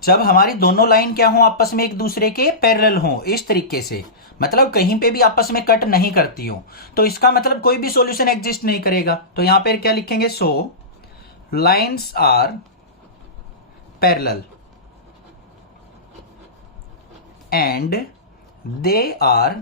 जब हमारी दोनों लाइन क्या हो, आपस में एक दूसरे के पैरेलल हो, इस तरीके से, मतलब कहीं पे भी आपस में कट नहीं करती हो, तो इसका मतलब कोई भी सॉल्यूशन एग्जिस्ट नहीं करेगा। तो यहां पर क्या लिखेंगे, so lines are parallel and they are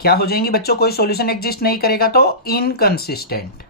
क्या हो जाएंगी बच्चों, कोई सॉल्यूशन एग्जिस्ट नहीं करेगा तो इनकंसिस्टेंट।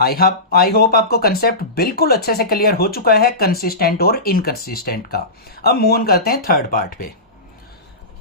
आई होप आपको कंसेप्ट बिल्कुल अच्छे से क्लियर हो चुका है कंसिस्टेंट और इनकंसिस्टेंट का। अब मूव ऑन करते हैं थर्ड पार्ट पे।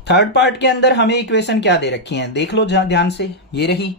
थर्ड पार्ट के अंदर हमें इक्वेशन क्या दे रखी है, देख लो ध्यान से, ये रही,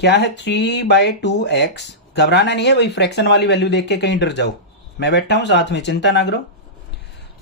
क्या है 3/2x, घबराना नहीं है वही फ्रैक्शन वाली वैल्यू देख के कहीं डर जाओ, मैं बैठा हूं साथ में, चिंता ना करो।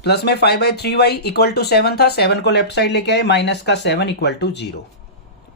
प्लस में 5/3y इक्वल टू 7 था, 7 को लेफ्ट साइड लेके आए, माइनस का 7 इक्वल टू 0।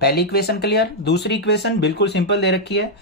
पहली इक्वेशन क्लियर। दूसरी इक्वेशन बिल्कुल सिंपल दे रखी है,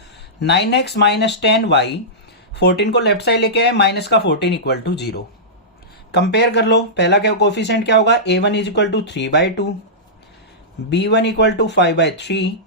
9x माइनस 10y, 14 को लेफ्ट साइड लेके आए, माइनस का 14 इक्वल टू 0। कंपेयर कर लो, पहला क्या कोफिशिएंट क्या होगा, a1 is equal to 3/2, b1 equal to 5/3,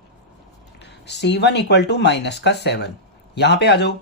c1 equal to minus का 7। यहां पे आ जाओ,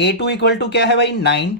a2 इक्वल टू क्या है भाई 9,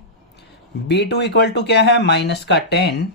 b2 इक्वल टू क्या है माइनस का 10,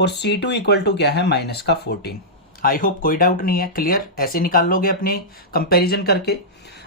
और c2 इक्वल टू क्या है माइनस का 14। आई होप कोई डाउट नहीं है, क्लियर, ऐसे निकाल लोगे अपने कंपैरिजन करके।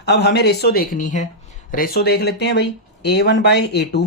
अब हमें रेशो देखनी है, रेशो देख लेते हैं भाई, a1/a2,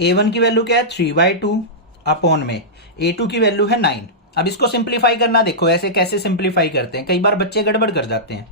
a1 की वैल्यू क्या है 3/2 अपॉन में a2 की वैल्यू है 9। अब इसको सिंप्लीफाई करना, देखो ऐसे कैसे सिंप्लीफाई करते हैं, कई बार बच्चे गड़बड़ कर जाते हैं।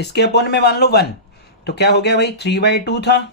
इसके अपॉन में मान लो 1, तो क्या हो गया भाई 3/2 था,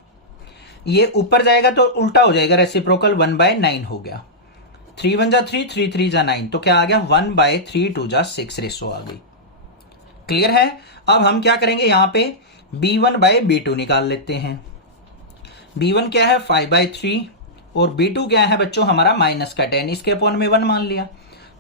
ये ऊपर जाएगा तो उल्टा हो जाएगा, रेसिप्रोकल 1/9 हो गया, 3 1 जा 3, 3 3 जा 9, तो क्या आ गया 1/3 2 जा 6 रेशो आ गई। क्लियर है। अब हम क्या करेंगे, यहां पे b1/b2 निकाल लेते हैं। b1 क्या है 5/3 और b2 क्या है बच्चों हमारा माइनस का 10, इसके अपॉन में 1 मान लिया,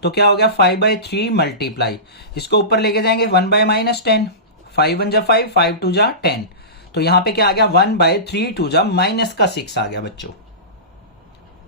तो क्या हो गया 5/3 मल्टीप्लाई, इसको ऊपर लेके जाएंगे 1/-10, 5 1 जा 5, 5 2 जा 10, तो यहां पे क्या आ गया 1/3 2 जा माइनस का 6 आ गया बच्चों।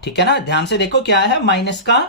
ठीक है ना, ध्यान से देखो क्या है माइनस का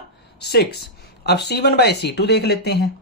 6। अब c1/c2 देख लेते हैं,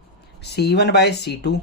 c1/c2,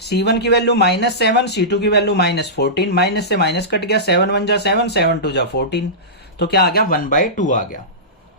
c1 की वैल्यू -7, c2 की वैल्यू -14, माइनस से माइनस कट गया, 7 1 जा 7, 7 2 जा 14, तो क्या आ गया 1/2 आ गया।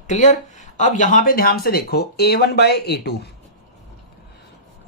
क्लियर। अब यहां पे ध्यान से देखो, a1/a2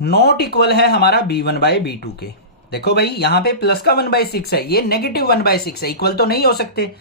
नॉट इक्वल है हमारा b1/b2 के। देखो भाई यहां पे प्लस का 1/6 है, ये नेगेटिव 1/6 है, इक्वल तो नहीं हो सकते,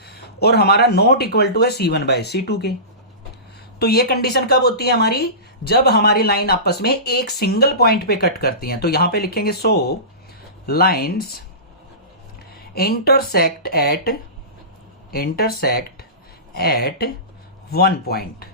और हमारा नॉट इक्वल टू है c1/c2 के। तो ये कंडीशन कब होती है हमारी, जब हमारी लाइन आपस में एक सिंगल पॉइंट पे कट करती हैं। तो यहां पे लिखेंगे so lines intersect at 1 point.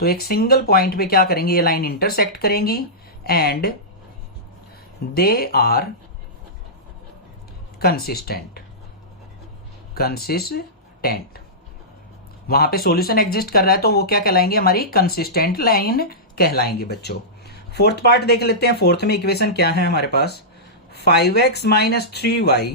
तो एक सिंगल पॉइंट पे क्या करेंगे, ये लाइन इंटरसेक्ट करेंगी एंड दे आर कंसिस्टेंट। वहां पे सॉल्यूशन एग्जिस्ट कर रहा है, तो वो क्या कहलाएंगे, हमारी कंसिस्टेंट लाइन कहलाएंगे बच्चों। फोर्थ पार्ट देख लेते हैं। फोर्थ में इक्वेशन क्या है हमारे पास, 5x माइनस 3y,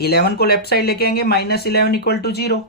11 को लेफ्ट साइड लेके आएंगे, -11 इक्वल टू 0।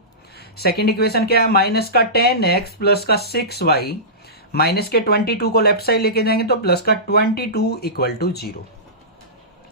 सेकेंड इक्वेशन क्या है, माइनस का 10x प्लस का 6y, माइनस के 22 को लेफ्ट साइड लेके जाएंगे तो प्लस का 22 इक्वल टू 0।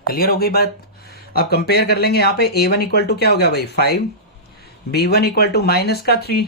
क्लियर हो गई बात। अब कंपेयर कर लेंगे, यहाँ पे a1 इक्वल टू क्या हो गया भाई 5, b1 इक्वल टू माइनस का 3,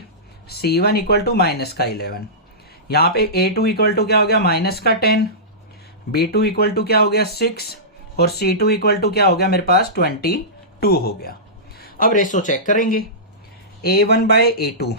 c1 इक्वल टू माइनस का 11। यहाँ पे a2 इक्वल टू क्या हो गया माइनस का 10, b2 इक्वल टू क्या हो गया 6, और c2 इक्वल टू क्या हो गया मेरे पास 22 हो गया। अब रेशो चेक करेंगे, a1/a2,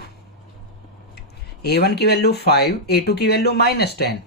a1 की वैल्यू 5, a2 की वैल्यू -10,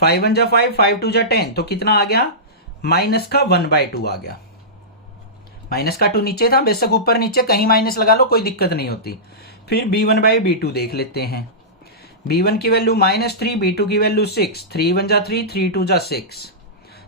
5 1 जा 5, 5 2 जा 10, तो कितना आ गया माइनस का 1/2 आ गया। माइनस का 2 नीचे था, बेशक ऊपर नीचे कहीं माइनस लगा लो कोई दिक्कत नहीं होती। फिर b1/b2 देख लेते हैं, B1 की वैल्यू -3, B2 की वैल्यू 6, 3 1 जा 3, 3 2 जा 6,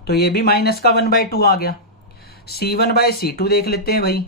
तो ये भी माइनस का 1/2 आ गया। C1/C2 देख लेते हैं भाई।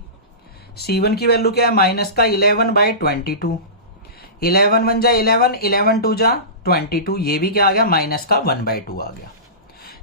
C1 की वैल्यू क्या है, माइनस का 11/22, 11 1 जा 11, 11 2 जा 22, ये भी क्या आ गया, माइनस का 1/2 आ गया।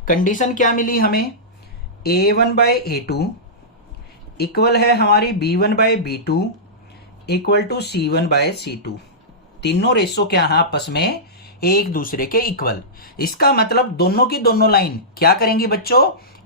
कंडीशन क्या मिली हमें, A1/A2 इक्वल है हमारी B1/B2 इक्वल टू C1/C2। तीनों रेशो क्या है आपस में एक दूसरे के इक्वल। इसका मतलब दोनों की दोनों लाइन क्या करेंगी बच्चों,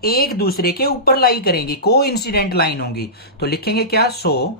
एक दूसरे के ऊपर लाई करेंगी, को इंसिडेंट लाइन होंगी। तो लिखेंगे क्या, so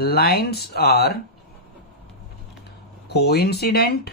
lines are coincident.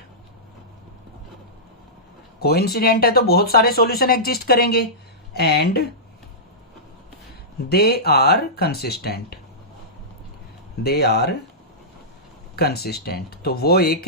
Coincident है तो बहुत सारे सॉल्यूशन एग्जिस्ट करेंगे, and they are consistent. They are consistent, तो वो एक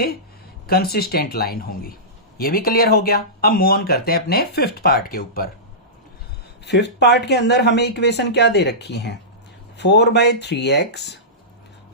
कंसिस्टेंट लाइन होंगी। ये भी क्लियर हो गया। अब मूव ऑन करते हैं अपने फिफ्थ पार्ट के ऊपर। फिफ्थ पार्ट के अंदर हमें इक्वेशन क्या दे रखी है, 4/3x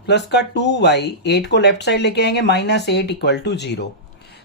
प्लस का 2y, 8 को लेफ्ट साइड लेके आएंगे, -8 इक्वल टू 0।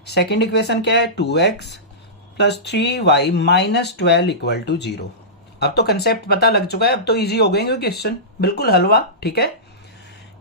सेकेंड इक्वेशन क्या है, 2x plus 3y -12 equal to 0। अब तो कंसेप्ट पता लग चुका है, अब तो इजी हो गएंगे क्वेश्चन, बिल्कुल हलवा। ठीक है,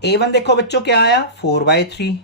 A1 देखो बच्चों क्या आया, 4/3,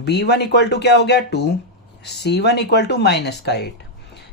B1 इक्वल टू क्या हो गया 2, C1 इक्वल टू -8।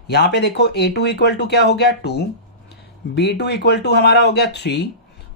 यहां पे देखो A2 इक्वल टू क्या हो गया 2, B2 इक्वल टू हमारा हो गया 3,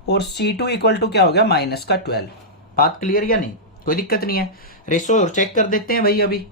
और C2 इक्वल टू क्या हो गया -12। बात क्लियर या नहीं, कोई दिक्कत नहीं है। रेशो और चेक कर देते हैं भाई अभी।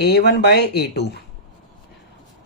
A1/A2,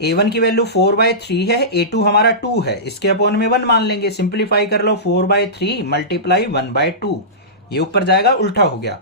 A1 की वैल्यू 4/3 है, A2 हमारा 2 है, इसके अपॉन में 1 मान लेंगे, सिंप्लीफाई कर लो, 4/3 मल्टीप्लाई 1/2, ये ऊपर जाएगा, उल्टा हो गया,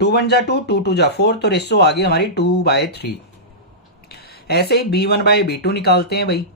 2 1 जा 2, 2 2 जा 4, तो रेशो आ गई हमारी 2/3। ऐसे ही B1/B2 निकालते हैं भाई।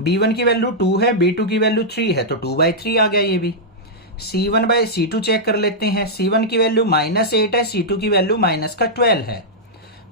B1 की वैल्यू 2 है, B2 की वैल्यू 3 है, तो 2/3 आ गया ये भी। C1/C2 चेक कर लेते हैं। C1 की वैल्यू -8 है, C2 की वैल्यू -12 है,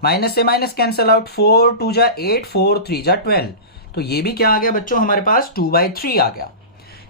माइनस से माइनस कैंसल आउट, 4 2 जा 8, 4 3 जा 12, तो ये भी क्या आ गया बच्चों हमारे पास 2/3 आ गया।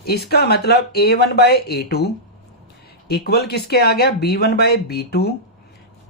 इसका मतलब A1/A2 इक्वल किसके आ गया, B1/B2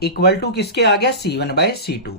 इक्वल टू किसके आ गया, C1/C2।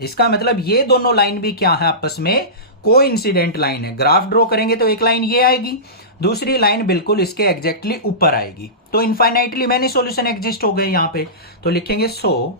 इसका मतलब ये दोनों लाइन भी क्या है, आपस में कोइंसिडेंट लाइन है। ग्राफ ड्रॉ करेंगे तो एक लाइन ये आएगी, दूसरी लाइन बिल्कुल इसके एग्जैक्टली ऊपर आएगी, तो इनफाइनाइटली मैनी सॉल्यूशन एग्जिस्ट हो गए यहां पे। तो लिखेंगे सो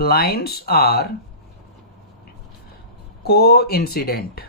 लाइन्स आर कोइंसिडेंट,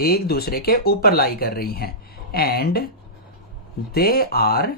एक दूसरे के ऊपर लाई कर रही हैं, and they are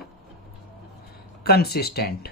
consistent.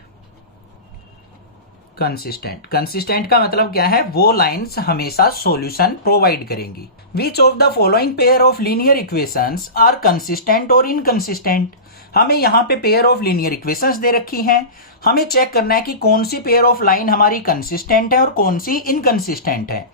Consistent का मतलब क्या है, वो लाइंस हमेशा सॉल्यूशन प्रोवाइड करेंगी। Which of the following pair of linear equations are consistent और इनकंसिस्टेंट। हमें यहाँ पे पेयर ऑफ लीनियर इक्वेशंस दे रखी हैं, हमें चेक करना है कि कौन सी पेयर ऑफ लाइन हमारी कंसिस्टेंट है और कौन सी इनकंसिस्टेंट है।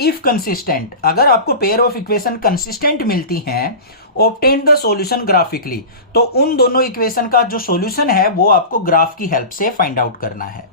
इफ कंसिस्टेंट, अगर आपको पेयर ऑफ इक्वेशन कंसिस्टेंट मिलती हैं, ऑब्टेन द सॉल्यूशन ग्राफिकली, तो उन दोनों इक्वेशन का जो सॉल्यूशन है वो आपको ग्राफ की हेल्प से फाइंड आउट करना है।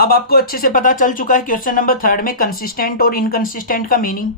अब आपको अच्छे से पता चल चुका है क्वेश्चन नंबर 3 में कंसिस्टेंट और इनकंसिस्टेंट का मीनिंग।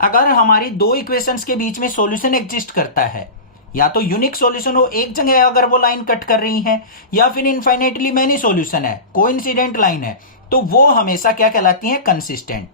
अगर हमारी दो इक्वेशंस के बीच में सॉल्यूशन एग्जिस्ट करता है, या तो यूनिक सॉल्यूशन हो, एक जगह अगर वो लाइन कट कर रही है, या फिर इनफाइनाइटली मैनी सॉल्यूशन है, कोइंसिडेंट लाइन है, तो वो हमेशा क्या कहलाती है, कंसिस्टेंट।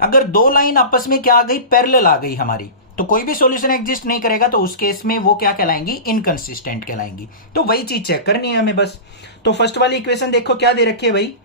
अगर दो लाइन आपस में क्या आ गई, पैरेलल आ गई हमारी, तो कोई भी सॉल्यूशन एग्जिस्ट नहीं करेगा, तो उस केस में वो क्या कहलाएंगी, इनकंसिस्टेंट कहलाएंगी। तो वही चीज चेक करनी है हमें बस। तो फर्स्ट वाली इक्वेशन देखो क्या दे रखी है भाई,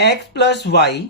x plus y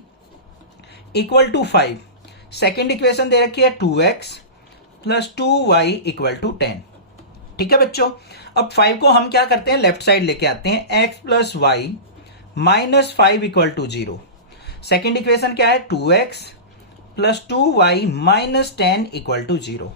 equal to 5। Second equation दे रखी है 2x plus 2y equal to 10। ठीक है बच्चों, अब 5 को हम क्या करते हैं, लेफ्ट साइड लेके आते हैं, x plus y minus 5 equal to 0। Second equation क्या है, 2x plus 2y minus 10 equal to 0।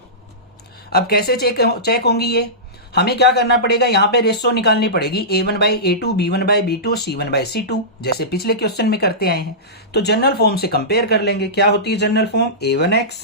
अब कैसे चेक होंगी ये, हमें क्या करना पड़ेगा, यहां पे रेशो निकालनी पड़ेगी, A1/A2, B1/B2, C1/C2, जैसे पिछले क्वेश्चन में करते आए हैं। तो जनरल फॉर्म से कंपेयर कर लेंगे, क्या होती है general form, A1x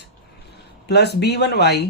plus B1y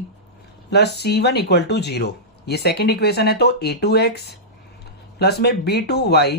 plus C1 equal to 0। ये सेकेंड इक्वेशन है, तो A2x प्लस में B2y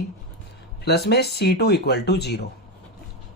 प्लस में C2 इक्वल टू 0।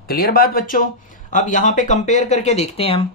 क्लियर बात बच्चों। अब यहां पे कंपेयर करके देखते हैं हम,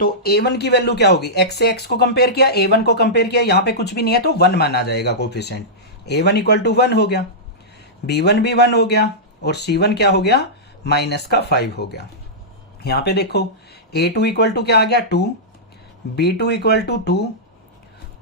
तो A1 की वैल्यू क्या होगी, x से x को कंपेयर किया, A1 को कंपेयर किया, यहां पे कुछ भी नहीं है, तो 1 माना जाएगा कोफिशिएंट। A1 इक्वल टू 1 हो गया, B1 भी 1 हो गया, और C1 क्या हो गया, माइनस का 5 हो गया। यहां पे देखो A2 इक्वल टू क्या आ गया 2, B2 इक्वल टू 2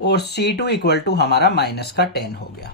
और C2 इक्वल टू हमारा माइनस का 10 हो गया।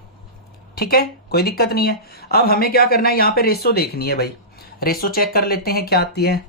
ठीक है, कोई दिक्कत नहीं है। अब हमें क्या करना है, यहां पे रेशो देखनी है भाई। रेशो चेक कर लेते हैं क्या आती है।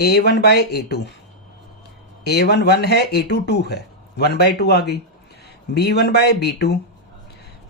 A1 बाय A2, A1 1 है, A2 2 है, 1/2 आ गई। B1 बाय B2,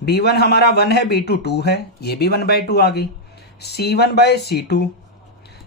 B1 हमारा 1 है, B2 2 है, ये भी 1/2 आ गई। C1 बाय C2,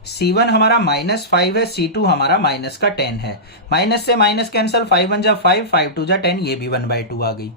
C1 हमारा -5 है, C2 हमारा माइनस का 10 है। माइनस से माइनस कैंसिल, 5 1 जा 5, 5 2 जा 10, ये भी 1/2 आ गई।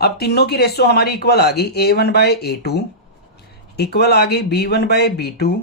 अब तीनों की रेशो हमारी इक्वल आ गई। A1 बाय A2 इक्वल आ गई B1 by B2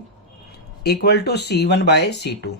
equal to C1 bye C2।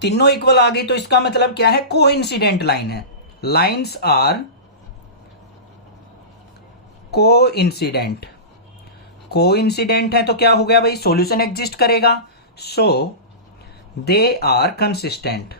तीनों इक्वल आ गई, तो इसका मतलब क्या है, कोइंसिडेंट लाइन है। Lines are coincident. कोइंसिडेंट है तो क्या हो गया भाई, सॉल्यूशन एग्जिस्ट करेगा। So they are consistent,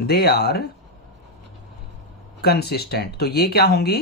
they are consistent. तो ये क्या होंगी,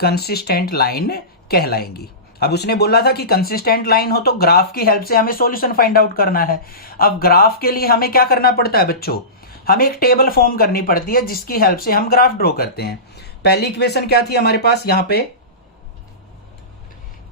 कंसिस्टेंट लाइन कहलाएंगी। अब उसने बोला था कि कंसिस्टेंट लाइन हो तो ग्राफ की हेल्प से हमें सॉल्यूशन फाइंड आउट करना है। अब ग्राफ के लिए हमें क्या करना पड़ता है बच्चों, हमें एक टेबल फॉर्म करनी पड़ती है जिसकी हेल्प से हम ग्राफ ड्रॉ करते हैं। पहली इक्वेशन क्या थी हमारे पास, यहां पे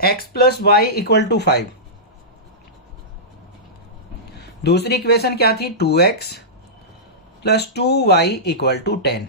x plus y equal to 5। दूसरी इक्वेशन क्या थी, 2x plus 2y equal to 10।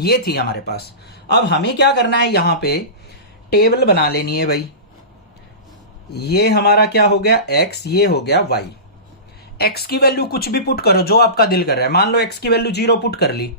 ये थी हमारे पास। अब हमें क्या करना है, यहां पे टेबल बना लेनी है भाई। ये हमारा क्या हो गया x, ये हो गया y। x की वैल्यू कुछ भी पुट करो जो आपका दिल कर रहा है। मान लो x की वैल्यू 0 पुट कर ली,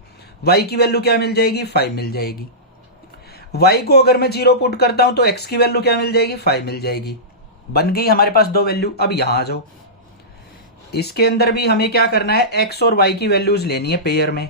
y की वैल्यू क्या मिल जाएगी, 5 मिल जाएगी। y को अगर मैं 0 पुट करता हूं तो x की वैल्यू क्या मिल जाएगी, 5 मिल जाएगी। बन गई हमारे पास दो वैल्यू। अब यहां आ जाओ, इसके अंदर भी हमें क्या करना है, x और y की वैल्यूज लेनी है पेयर में।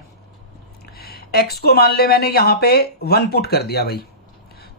x को मान ले मैंने यहां पे 1 पुट कर दिया भाई,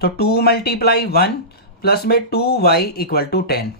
तो 2 मल्टीप्लाई 1 प्लस में 2y इक्वल टू 10।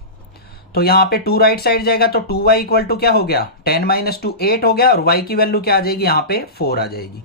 तो यहां पे 2 राइट साइड जाएगा तो 2y इक्वल टू क्या हो गया, 10 माइनस 2 8 हो गया, और y की वैल्यू क्या आ जाएगी, यहां पे 4 आ जाएगी।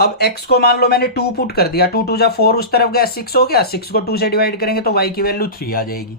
अब x को मान लो मैंने 2 पुट कर दिया, 2 2 जा 4 उस तरफ गया, 6 हो गया। 6 को 2 से डिवाइड करेंगे तो y की वैल्यू 3 आ जाएगी।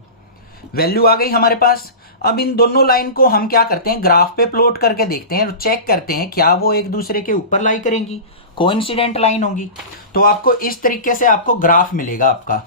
वैल्यू आ गई हमारे पास। अब इन दोनों लाइन को हम क्या करते हैं, ग्राफ पे प्लॉट करके देखते हैं और चेक करते हैं क्या वो एक दूसरे के ऊपर लाई करेंगी, कोइंसिडेंट लाइन होगी। तो आपको इस तरीके से आपको ग्राफ मिलेगा आपका।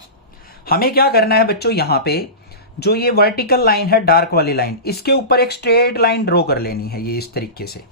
हमें क्या करना है बच्चों, यहां पे जो ये वर्टिकल लाइन है, डार्क वाली लाइन, इसके ऊपर एक स्ट्रेट लाइन ड्रॉ कर लेनी है, ये इस तरीके से।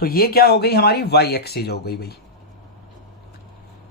तो ये क्या हो गई, हमारी वाई एक्सिस हो गई भाई।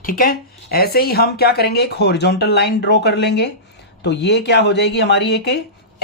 ठीक है, ऐसे ही हम क्या करेंगे, एक हॉरिजॉन्टल लाइन ड्रॉ कर लेंगे, तो ये क्या हो जाएगी, हमारी एक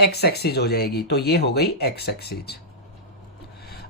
एक्स एक्सिस हो जाएगी। तो ये हो गई एक्स एक्सिस।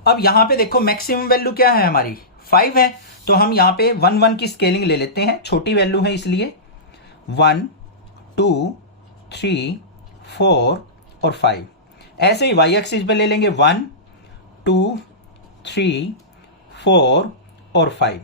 अब यहां पे देखो मैक्सिमम वैल्यू क्या है हमारी, 5 है। तो हम यहां पे 1 1 की स्केलिंग ले लेते हैं, छोटी वैल्यू है इसलिए। 1 2 3 4 और 5। ऐसे ही वाई एक्सिस पे ले लेंगे 1 2 3 4 और 5।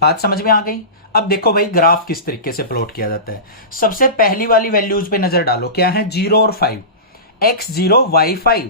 बात समझ में आ गई। अब देखो भाई ग्राफ किस तरीके से प्लॉट किया जाता है। सबसे पहली वाली वैल्यूज पे नजर डालो, क्या है, 0 और 5। x0 y5।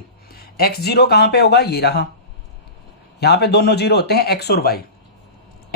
x0 कहां पे होगा, ये रहा, यहां पे दोनों 0 होते हैं, x और y।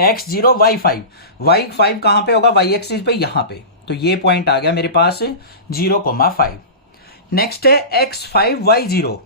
x0 y5, y5 कहां पे होगा, y एक्सिस पे, यहां पे। तो ये पॉइंट आ गया मेरे पास 0,5। नेक्स्ट है x5 y0।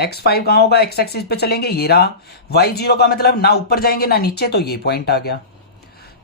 x5 कहां होगा, x एक्सिस पे चलेंगे, ये रहा। y0 का मतलब ना ऊपर जाएंगे ना नीचे, तो ये पॉइंट आ गया।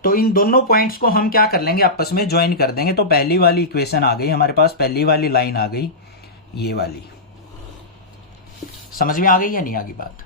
तो इन दोनों पॉइंट्स को हम क्या कर लेंगे, आपस में ज्वाइन कर देंगे। तो पहली वाली इक्वेशन आ गई हमारे पास, पहली वाली लाइन आ गई, ये वाली। समझ में आ गई या नहीं आ गई बात।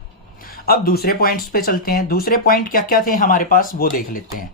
अब दूसरे पॉइंट्स पे चलते हैं। दूसरे पॉइंट क्या क्या थे हमारे पास, वो देख लेते हैं।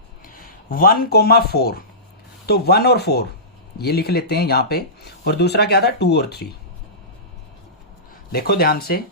1,4, तो 1 और 4 ये लिख लेते हैं यहां पे, और दूसरा क्या था, 2 और 3। देखो ध्यान से,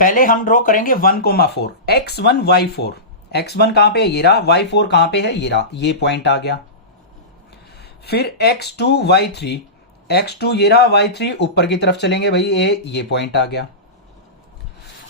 पहले हम ड्रॉ करेंगे 1,4, x1 y4। x1 कहां पे है, ये रहा, y4 कहां पे है, ये रहा, ये पॉइंट आ गया। फिर x2 y3, x2 ये रहा, y3 ऊपर की तरफ चलेंगे भाई, ये पॉइंट आ गया।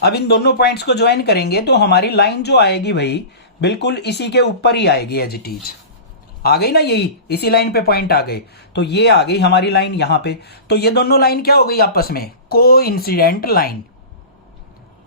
अब इन दोनों पॉइंट्स को ज्वाइन करेंगे तो हमारी लाइन जो आएगी भाई बिल्कुल इसी के ऊपर ही आएगी, एज इट इज। आ गई ना, यही इसी लाइन पे पॉइंट आ गए। तो ये आ गई हमारी लाइन यहां पे। तो ये दोनों लाइन क्या हो गई आपस में, कोइंसिडेंट लाइन।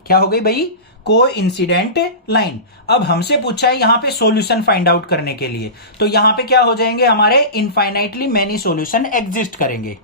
क्या हो गई भाई, कोइंसिडेंट लाइन। अब हमसे पूछा है यहां पे सॉल्यूशन फाइंड आउट करने के लिए, तो यहां पे क्या हो जाएंगे हमारे, इनफाइनाइटली मैनी सॉल्यूशन एग्जिस्ट करेंगे।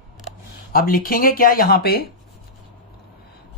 अब लिखेंगे क्या यहां पे,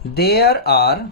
there are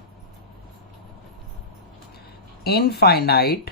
infinite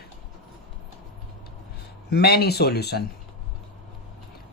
many solution.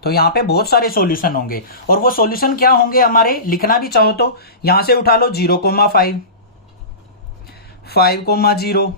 तो यहां पे बहुत सारे सॉल्यूशन होंगे, और वो सॉल्यूशन क्या होंगे हमारे, लिखना भी चाहो तो यहां से उठा लो 0,5, 5,0,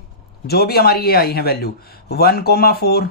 जो भी हमारी ये आई है वैल्यू, 1,4,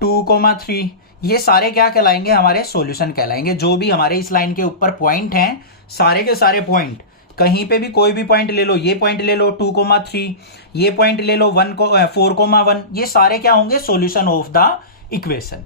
2,3, ये सारे क्या कहलाएंगे, हमारे सॉल्यूशन कहलाएंगे। जो भी हमारे इस लाइन के ऊपर पॉइंट हैं, सारे के सारे पॉइंट, कहीं पे भी कोई भी पॉइंट ले लो, ये पॉइंट ले लो 2,3, ये पॉइंट ले लो 4,1, ये सारे क्या होंगे, solution of the equation.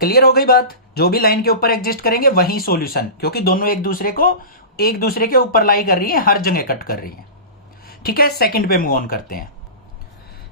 Clear हो गई बात। जो भी लाइन के ऊपर एग्जिस्ट करेंगे वही सॉल्यूशन, क्योंकि दोनों एक दूसरे के ऊपर लाई कर रही है, हर जगह कट कर रही है। ठीक है, सेकंड पे मूव ऑन करते हैं।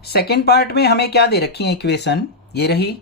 सेकंड पार्ट में हमें क्या दे रखी है इक्वेशन, ये रही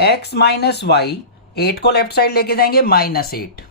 x माइनस वाई, 8 को लेफ्ट साइड लेके जाएंगे -8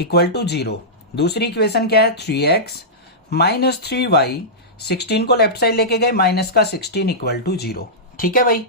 इक्वल टू 0। दूसरी इक्वेशन क्या है, 3x माइनस 3y, 16 को लेफ्ट साइड लेके गए -16 इक्वल टू 0। ठीक है भाई,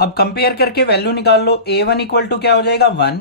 अब कंपेयर करके वैल्यू निकाल लो। a1 इक्वल टू क्या हो जाएगा 1,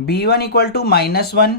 b1 equal to -1,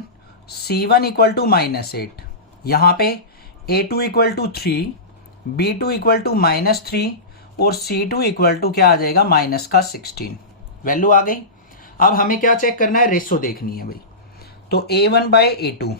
c1 equal to -8, यहां पे a2 equal to 3, b2 equal to -3 और c2 इक्वल टू क्या आ जाएगा -16। वैल्यू आ गई। अब हमें क्या चेक करना है, रेशो देखनी है भाई। तो a1 बाय a2,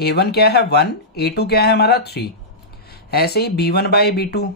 a1 क्या है 1, a2 क्या है हमारा 3। ऐसे ही b1 बाय b2,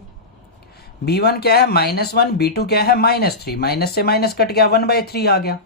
b1 क्या है -1, b2 क्या है -3, माइनस से माइनस कट गया, 1/3 आ गया।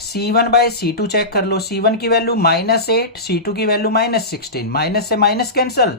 c1 बाय c2 चेक कर लो, c1 की वैल्यू -8, c2 की वैल्यू -16, माइनस से माइनस कैंसल,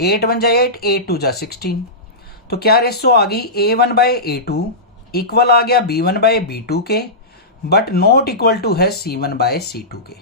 8 1 जा 8, 8 2 जा 16। तो क्या रेशो आ गई, a1 बाय a2 इक्वल आ गया b1 बाय b2 के, बट नॉट इक्वल टू है c1 बाय c2 के।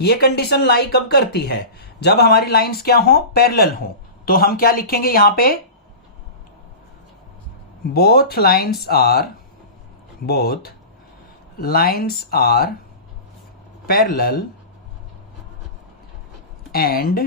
ये कंडीशन लाई कब करती है, जब हमारी लाइंस क्या हो, पैरेलल हो। तो हम क्या लिखेंगे यहां पे, both lines are parallel and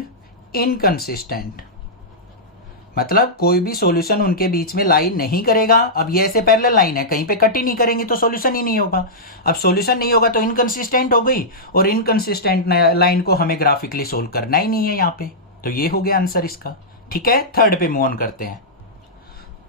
inconsistent। मतलब कोई भी सॉल्यूशन उनके बीच में लाई नहीं करेगा। अब ये ऐसे पैरेलल लाइन है, कहीं पे कट ही नहीं करेंगे तो सॉल्यूशन ही नहीं होगा। अब सॉल्यूशन नहीं होगा तो इनकंसिस्टेंट हो गई, और इनकंसिस्टेंट लाइन को हमें ग्राफिकली सोल्व करना ही नहीं है यहाँ पे। तो ये हो गया आंसर इसका। ठीक है, थर्ड पे मूव ऑन करते हैं।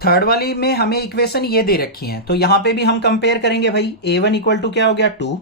थर्ड वाली में हमें इक्वेशन ये दे रखी है, तो यहां पे भी हम कंपेयर करेंगे भाई। a1 इक्वल टू क्या हो गया 2,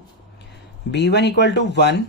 b1 equal to 1,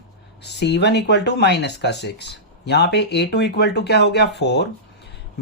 c1 equal to -6। यहां पे a2 इक्वल टू क्या हो गया 4,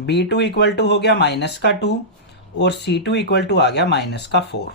b2 इक्वल टू हो गया -2 और c2 इक्वल टू आ गया -4।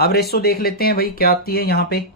अब रेशो देख लेते हैं भाई क्या आती है यहाँ पे।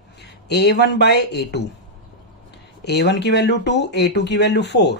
a1 बाय a2, a1 की वैल्यू 2, a2 की वैल्यू 4,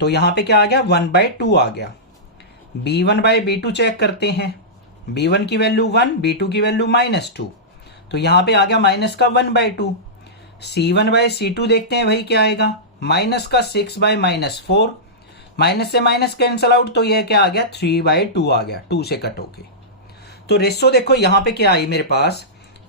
तो यहां पे क्या आ गया 1/2 आ गया। b1 बाय b2 चेक करते हैं, b1 की वैल्यू 1, b2 की वैल्यू -2, तो यहां पे आ गया -1/2। c1 बाय c2 देखते हैं भाई क्या आएगा, -6/-4, माइनस से माइनस कैंसल आउट, तो ये क्या आ गया 3/2 आ गया, 2 से कट होके। तो रेशो देखो यहां पे क्या आई मेरे पास,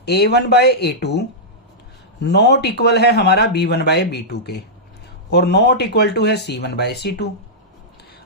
a1 by a2 not equal है हमारा b1 बाय b2 के, और नॉट इक्वल टू है c1 बाय c2।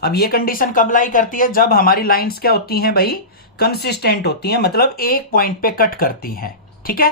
अब ये कंडीशन कब लाई करती है, जब हमारी लाइंस क्या होती हैं भाई, कंसिस्टेंट होती हैं, मतलब एक पॉइंट पे कट करती हैं। ठीक है,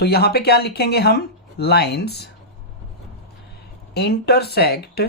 तो यहां पे क्या लिखेंगे हम, lines intersect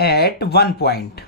at one point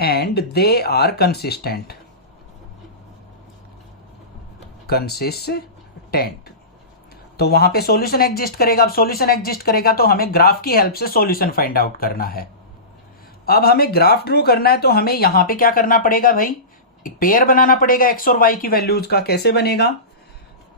and they are consistent. तो वहां पे सॉल्यूशन एग्जिस्ट करेगा। अब सॉल्यूशन एग्जिस्ट करेगा तो हमें ग्राफ की हेल्प से सॉल्यूशन फाइंड आउट करना है। अब हमें ग्राफ ड्रॉ करना है, तो हमें यहां पे क्या करना पड़ेगा भाई, एक पेयर बनाना पड़ेगा एक्स और वाई की वैल्यूज का। कैसे बनेगा,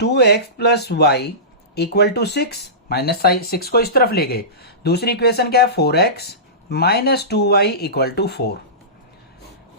2x plus y equal to 6, -6 को इस तरफ ले गए। दूसरी इक्वेशन क्या है, 4x minus 2y equal to 4।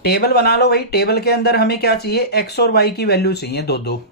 Table बना लो भाई। टेबल के अंदर हमें क्या चाहिए, x और y की वैल्यू चाहिए दो दो।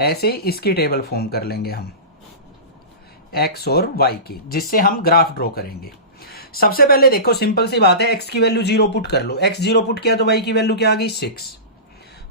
ऐसे इसकी टेबल फॉर्म कर लेंगे हम x और y की, जिससे हम ग्राफ ड्रॉ करेंगे। सबसे पहले देखो सिंपल सी बात है, x की वैल्यू 0 पुट कर लो। x 0 पुट किया तो y की वैल्यू क्या आ गई 6।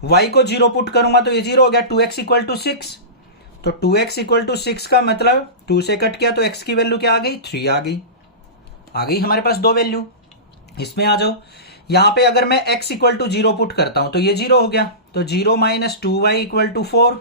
y को 0 पुट करूंगा तो ये 0 हो गया, 2x इक्वल टू 6। तो 2x इक्वल टू 6 का मतलब 2 से कट किया तो x की वैल्यू क्या आ गई 3 आ गई। हमारे पास दो वैल्यू। इसमें आ जाओ, यहां पे अगर मैं x इक्वल टू 0 पुट करता हूं तो ये 0 हो गया, तो 0 माइनस 2y इक्वल टू 4,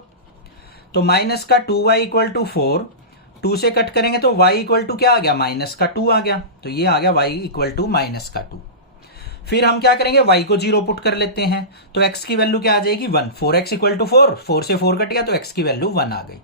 तो माइनस का 2y इक्वल टू 4, 2 से कट करेंगे तो y इक्वल टू क्या आ गया, माइनस का 2 आ गया, तो ये आ गया y इक्वल टू माइनस का 2। फिर हम क्या करेंगे, y को 0 पुट कर लेते हैं, तो x की वैल्यू क्या आ जाएगी, 1। 4x इक्वल टू 4, 4 से 4 कट गया तो x की वैल्यू 1 आ गई।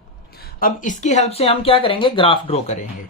अब इसकी हेल्प से हम क्या करेंगे, ग्राफ ड्रॉ करेंगे।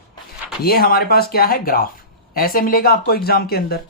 ये हमारे पास क्या है, ग्राफ ऐसे मिलेगा आपको एग्जाम के अंदर।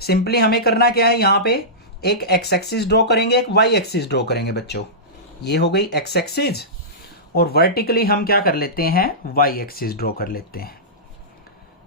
सिंपली हमें करना क्या है, यहाँ पे एक एक्स एक्सिस ड्रॉ करेंगे, एक वाई एक्सिस ड्रॉ करेंगे बच्चों। ये हो गई एक्स एक्सिस, और वर्टिकली हम क्या कर लेते हैं, वाई एक्सिस ड्रॉ कर लेते हैं।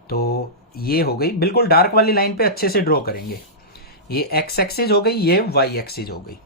तो ये हो गई, बिल्कुल डार्क वाली लाइन पे अच्छे से ड्रॉ करेंगे। ये एक्स एक्सिस हो गई, ये वाई एक्सिस हो गई।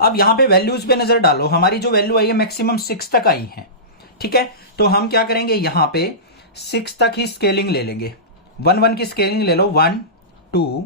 अब यहाँ पे वैल्यूज पे नजर डालो, हमारी जो वैल्यू आई है मैक्सिमम 6 तक आई है, ठीक है। तो हम क्या करेंगे, यहाँ पे 6 तक ही स्केलिंग ले लेंगे, 1 1 की स्केलिंग ले लो, 1 2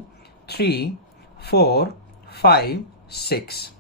3 4 5 6।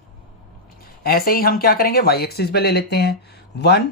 ऐसे ही हम क्या करेंगे, वाई एक्सिस पे ले लेते हैं, 1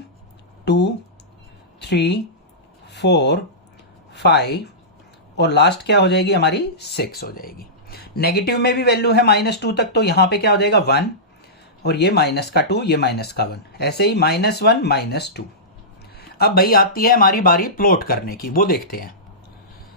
2 3 4 5, और लास्ट क्या हो जाएगी हमारी, 6 हो जाएगी। नेगेटिव में भी वैल्यू है -2 तक, तो यहां पे क्या हो जाएगा, 1, और ये माइनस का 2, ये माइनस का 1, ऐसे ही -1 -2। अब भाई आती है हमारी बारी प्लॉट करने की, वो देखते हैं।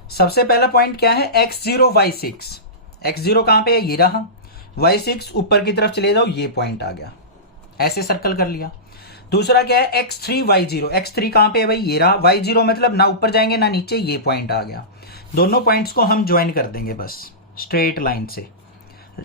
सबसे पहला पॉइंट क्या है, x0 y6। x0 कहां पे है, ये रहा, y6 ऊपर की तरफ चले जाओ, ये पॉइंट आ गया, ऐसे सर्कल कर लिया। दूसरा क्या है, x3 y0। x3 कहां पे है भाई, ये रहा, y0 मतलब ना ऊपर जाएंगे ना नीचे, ये पॉइंट आ गया। दोनों पॉइंट्स को हम ज्वाइन कर देंगे बस स्ट्रेट लाइन से।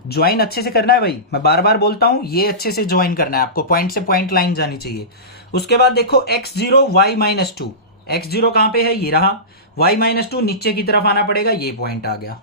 ज्वाइन अच्छे से करना है भाई, मैं बार बार बोलता हूं, ये अच्छे से ज्वाइन करना है आपको, पॉइंट से पॉइंट लाइन जानी चाहिए। उसके बाद देखो x0 y-2, x0 कहां पे है, ये रहा, y-2 नीचे की तरफ आना पड़ेगा, ये पॉइंट आ गया।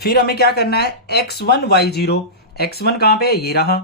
फिर हमें क्या करना है, x1 y0, x1 कहां पे है, ये रहा,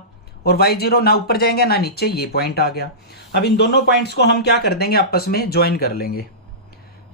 और y0 ना ऊपर जाएंगे ना नीचे, ये पॉइंट आ गया। अब इन दोनों पॉइंट्स को हम क्या कर देंगे, आपस में ज्वाइन कर लेंगे।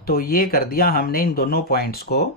तो ये कर दिया हमने, इन दोनों पॉइंट्स को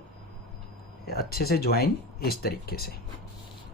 अच्छे से ज्वाइन, इस तरीके से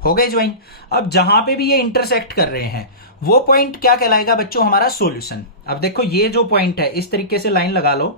हो गए ज्वाइन। अब जहां पे भी ये इंटरसेक्ट कर रहे हैं वो पॉइंट क्या कहलाएगा बच्चों, हमारा सॉल्यूशन। अब देखो ये जो पॉइंट है, इस तरीके से लाइन लगा लो,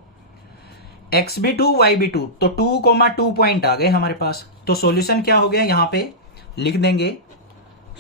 x भी2 y भी2, तो 2,2 पॉइंट आ गए हमारे पास। तो सॉल्यूशन क्या हो गया, यहां पे लिख देंगे,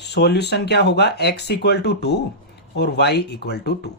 सॉल्यूशन क्या होगा, x इक्वल टू 2 और y इक्वल टू 2।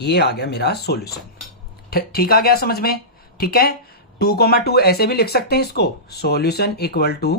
ये आ गया मेरा सॉल्यूशन। ठीक आ गया समझ में, ठीक है। 2,2 ऐसे भी लिख सकते हैं इसको, सॉल्यूशन इक्वल टू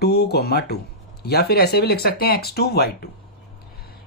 2,2, या फिर ऐसे भी लिख सकते हैं x2 y2।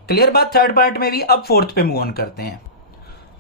क्लियर बात थर्ड पार्ट में भी। अब फोर्थ पे मूव ऑन करते हैं।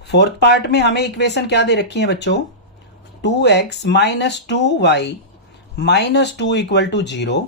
फोर्थ पार्ट में हमें इक्वेशन क्या दे रखी है बच्चों, 2x minus 2y minus 2 equal to 0,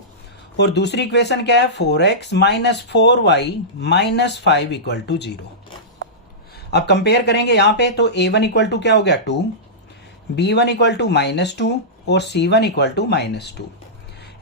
और दूसरी इक्वेशन क्या है, 4x minus 4y minus 5 equal to 0। अब कंपेयर करेंगे यहां पे, तो a1 इक्वल टू क्या हो गया, 2, b1 इक्वल टू -2, और c1 इक्वल टू -2।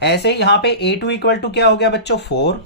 ऐसे ही यहां पे a2 इक्वल टू क्या हो गया बच्चों, 4,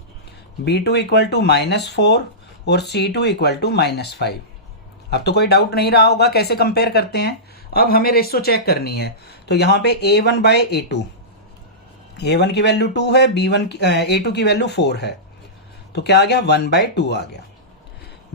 b2 इक्वल टू -4, और c2 इक्वल टू -5। अब तो कोई डाउट नहीं रहा होगा कैसे कंपेयर करते हैं। अब हमें रेशियो चेक करनी है, तो यहां पे a1 बाय a2, a1 की वैल्यू 2 है, a2 की वैल्यू 4 है, तो क्या आ गया, 1/2 आ गया।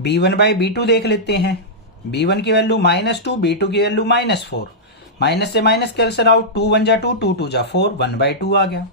b1 बाय b2 देख लेते हैं, b1 की वैल्यू -2, b2 की वैल्यू -4, माइनस से माइनस कैंसिल आउट, 2 1 जा 2, 2 2 जा 4, 1/2 आ गया।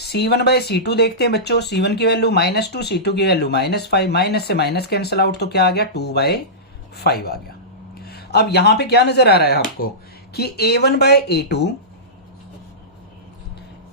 c1 बाय c2 देखते हैं बच्चों, c1 की वैल्यू -2, c2 की वैल्यू -5, माइनस से माइनस कैंसिल आउट, तो क्या आ गया, 2/5 आ गया। अब यहां पे क्या नजर आ रहा है आपको कि a1 बाय a2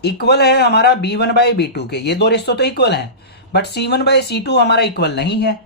इक्वल है हमारा b1 बाय b2 के, ये दो रेशो तो इक्वल हैं, बट c1 बाय c2 हमारा इक्वल नहीं है।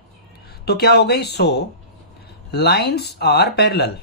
तो क्या हो गई, सो लाइन्स आर पैरेलल।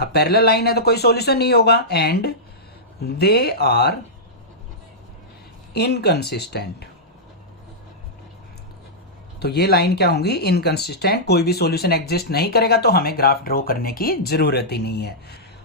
अब पैरेलल लाइन है तो कोई सॉल्यूशन नहीं होगा, एंड दे आर इनकंसिस्टेंट। तो ये लाइन क्या होंगी, इनकंसिस्टेंट, कोई भी सॉल्यूशन एग्जिस्ट नहीं करेगा, तो हमें ग्राफ ड्रॉ करने की जरूरत ही नहीं है।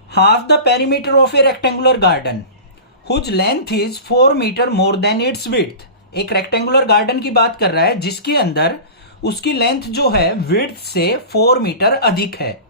Half the perimeter of a rectangular garden whose length is 4 metre more than its width. एक रेक्टेंगुलर गार्डन की बात कर रहा है जिसके अंदर उसकी लेंथ जो है विड्थ से 4 मीटर अधिक है,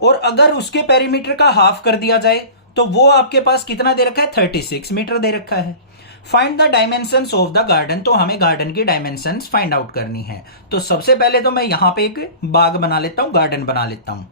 और अगर उसके पेरीमीटर का हाफ कर दिया जाए तो वो आपके पास कितना दे रखा है, 36 मीटर दे रखा है। Find the dimensions of the garden, तो हमें गार्डन की डायमेंशंस फाइंड आउट करनी है। तो सबसे पहले तो मैं यहां पे एक बाग बना लेता हूं, गार्डन बना लेता हूं।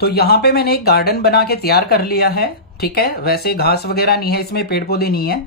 तो यहां पे मैंने एक गार्डन बना के तैयार कर लिया है, ठीक है, वैसे घास वगैरह नहीं है इसमें, पेड़ पौधे नहीं है।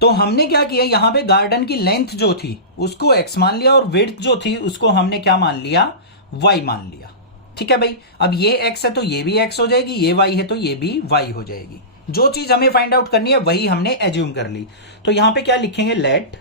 तो हमने क्या किया, यहाँ पे गार्डन की लेंथ जो थी उसको x मान लिया और विड्थ जो थी उसको हमने क्या मान लिया, y मान लिया। ठीक है भाई, अब ये x है तो ये भी x हो जाएगी, ये y है तो ये भी y हो जाएगी। जो चीज हमें फाइंड आउट करनी है वही हमने एज्यूम कर ली। तो यहां पे क्या लिखेंगे, late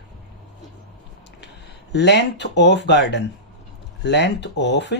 length of garden, length of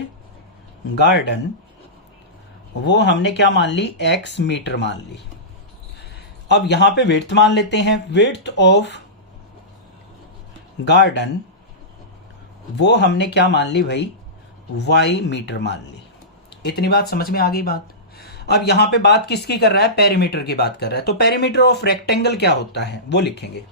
garden वो हमने क्या मान ली, x मीटर मान ली। अब यहां पे विड्थ मान लेते हैं, विड्थ ऑफ गार्डन वो हमने क्या मान ली भाई, y मीटर मान ली। इतनी बात समझ में आ गई बात। अब यहां पे बात किसकी कर रहा है, पेरीमीटर की बात कर रहा है। तो पेरीमीटर ऑफ रेक्टेंगल क्या होता है वो लिखेंगे,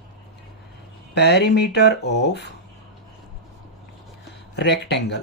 पेरीमीटर ऑफ रेक्टेंगल।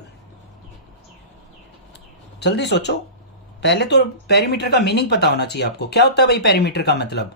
जल्दी सोचो, पहले तो पेरीमीटर का मीनिंग पता होना चाहिए आपको, क्या होता है भाई पेरीमीटर का मतलब।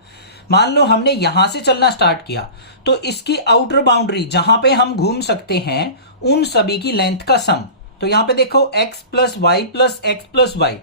मान लो हमने यहां से चलना स्टार्ट किया तो इसकी आउटर बाउंड्री जहां पे हम घूम सकते हैं उन सभी की लेंथ का सम। तो यहां पे देखो x plus y plus x plus y,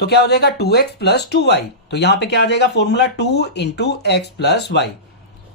तो क्या हो जाएगा 2x प्लस 2y। तो यहां पे क्या आ जाएगा formula 2 into x plus y,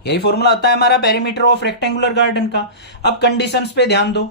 यही फॉर्मूला होता है हमारा पेरीमीटर ऑफ रेक्टेंगुलर गार्डन का। अब कंडीशंस पे ध्यान दो,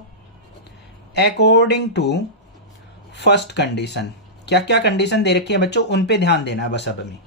अकॉर्डिंग टू फर्स्ट कंडीशन, क्या क्या कंडीशन दे रखी है बच्चों उन पे ध्यान देना है बस। अब हमें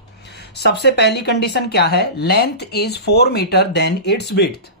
सबसे पहली कंडीशन क्या है, length is 4 metre than its width.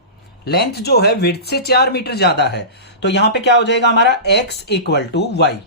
Length जो है विड्थ से 4 मीटर ज्यादा है, तो यहां पे क्या हो जाएगा हमारा x इक्वल टू वाई।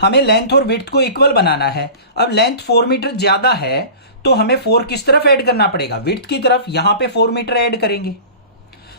हमें लेंथ और विड्थ को इक्वल बनाना है। अब लेंथ 4 मीटर ज्यादा है तो हमें 4 किस तरफ ऐड करना पड़ेगा, विड्थ की तरफ। यहां पे 4 मीटर ऐड करेंगे।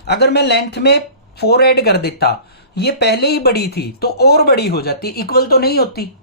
अगर मैं लेंथ में 4 ऐड कर देता, ये पहले ही बड़ी थी तो और बड़ी हो जाती, इक्वल तो नहीं होती।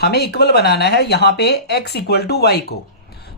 हमें इक्वल बनाना है यहां पे x इक्वल टू वाई को,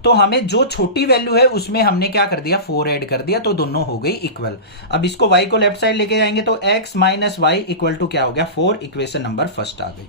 तो हमें जो छोटी वैल्यू है उसमें हमने क्या कर दिया, 4 ऐड कर दिया, तो दोनों हो गई इक्वल। अब इसको y को लेफ्ट साइड लेके जाएंगे तो x minus y equal to क्या हो गया 4, इक्वेशन नंबर फर्स्ट आ गई।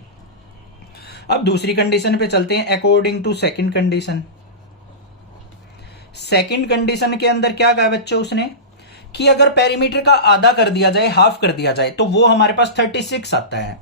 अब दूसरी कंडीशन पे चलते हैं, according to second condition. Second condition के अंदर क्या कहा बच्चों उसने, कि अगर पेरीमीटर का आधा कर दिया जाए, हाफ कर दिया जाए, तो वो हमारे पास 36 आता है।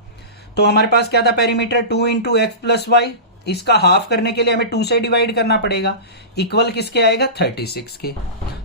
तो हमारे पास क्या था perimeter 2 into x plus y, इसका हाफ करने के लिए हमें 2 से डिवाइड करना पड़ेगा, इक्वल किसके आएगा 36 के।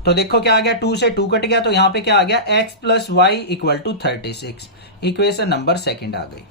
तो देखो क्या आ गया, 2 से 2 कट गया, तो यहां पे क्या आ गया x plus y equal to 36, equation number second आ गई।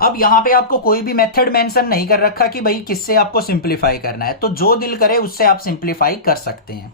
अब यहां पे आपको कोई भी मेथड मेंशन नहीं कर रखा कि भाई किससे आपको सिंप्लीफाई करना है, तो जो दिल करे उससे आप सिंप्लीफाई कर सकते हैं।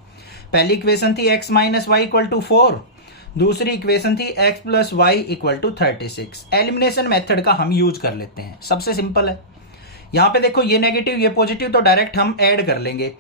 पहली इक्वेशन थी x minus y equal to 4, दूसरी इक्वेशन थी x plus y equal to 36। Elimination method का हम यूज कर लेते हैं, सबसे सिंपल है। यहां पे देखो ये नेगेटिव ये पॉजिटिव, तो डायरेक्ट हम ऐड कर लेंगे,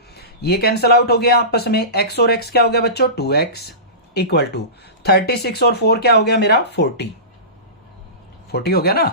ये कैंसिल आउट हो गया आपस में। x और x क्या हो गया बच्चों 2x इक्वल टू 36 और 4 क्या हो गया मेरा 40 हो गया ना।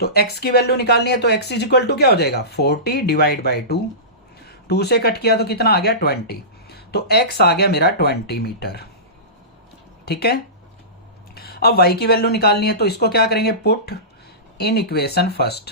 तो x की वैल्यू निकालनी है तो x इज इक्वल टू क्या हो जाएगा 40 डिवाइड बाई 2 से कट किया तो कितना आ गया 20, तो x आ गया मेरा 20 मीटर। ठीक है, अब y की वैल्यू निकालनी है तो इसको क्या करेंगे, पुट इन इक्वेशन फर्स्ट,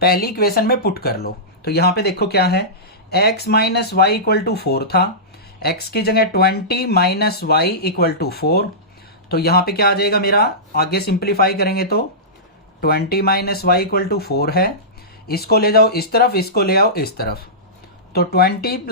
पहली इक्वेशन में पुट कर लो। तो यहां पे देखो क्या है, x minus y equal to 4 था, x की जगह 20 माइनस वाई इक्वल टू 4, तो यहां पे क्या आ जाएगा मेरा, आगे सिंप्लीफाई करेंगे तो 20 माइनस वाई इक्वल टू 4 है, इसको ले जाओ इस तरफ, इसको ले आओ इस तरफ, तो 20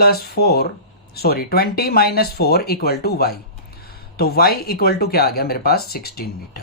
माइनस 4 इक्वल टू वाई, तो y इक्वल टू क्या आ गया मेरे पास 16 मीटर।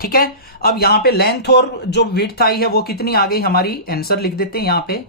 ठीक है, अब यहां पे लेंथ और जो विड्थ आई है वो कितनी आ गई हमारी, आंसर लिख देते हैं यहां पे,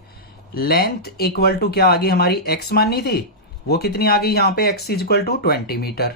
लेंथ इक्वल टू क्या आ गई हमारी, x माननी थी, वो कितनी आ गई यहां पे x is equal to 20 metre,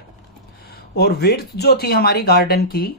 और विड्थ जो थी हमारी गार्डन की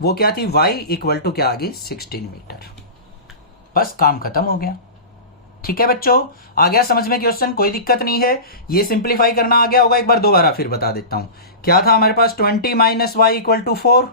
वो क्या थी, y इक्वल टू क्या आ गई 16 मीटर। बस काम खत्म हो गया। ठीक है बच्चों, आ गया समझ में क्वेश्चन, कोई दिक्कत नहीं है। ये सिंप्लीफाई करना आ गया होगा, एक बार दोबारा फिर बता देता हूं। क्या था हमारे पास 20 माइनस वाई इक्वल टू 4,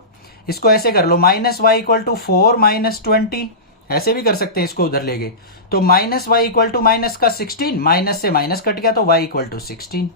इसको ऐसे कर लो minus y equal to 4 minus 20, ऐसे भी कर सकते हैं इसको उधर ले गए, तो minus y equal to minus का 16, माइनस से माइनस कट गया तो वाई इक्वल टू 16।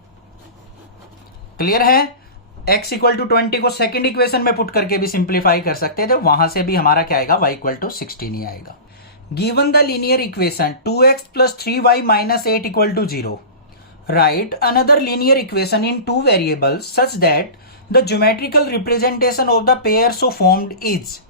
क्लियर है, x इक्वल टू 20 को सेकंड इक्वेशन में पुट करके भी सिंप्लीफाई कर सकते थे, वहां से भी हमारा क्या आएगा y इक्वल टू 16 ही आएगा। Given the linear equation 2x plus 3y minus 8 equal to 0, write another linear equation in two variables such that the geometrical representation of the pairs so formed is।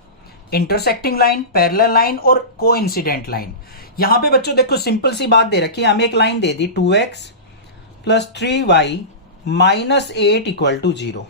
Intersecting line, parallel line और coincident line. यहां पे बच्चों देखो simple सी बात दे रखी है, हमें एक लाइन दे दी 2x plus 3y minus 8 equal to 0।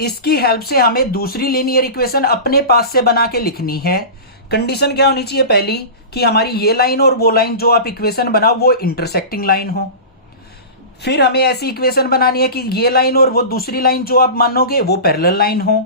इसकी हेल्प से हमें दूसरी लीनियर इक्वेशन अपने पास से बना के लिखनी है। कंडीशन क्या होनी चाहिए पहली, कि हमारी ये लाइन और वो लाइन जो आप इक्वेशन बनाओ वो इंटरसेक्टिंग लाइन हो। फिर हमें ऐसी इक्वेशन बनानी है कि ये लाइन और वो दूसरी लाइन जो आप मानोगे वो पैरेलल लाइन हो,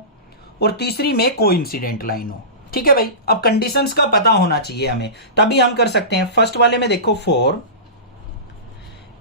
और तीसरी में कोइंसिडेंट लाइन हो। ठीक है भाई, अब कंडीशंस का पता होना चाहिए हमें, तभी हम कर सकते हैं। फर्स्ट वाले में देखो, for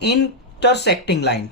intersecting line,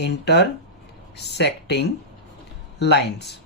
intersecting lines.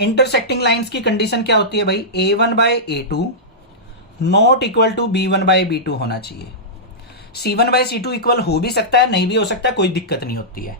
Intersecting lines की कंडीशन क्या होती है भाई, a1 by a2 not equal to b1 by b2 होना चाहिए। c1 बाय c2 इक्वल हो भी सकता है, नहीं भी हो सकता है, कोई दिक्कत नहीं होती है।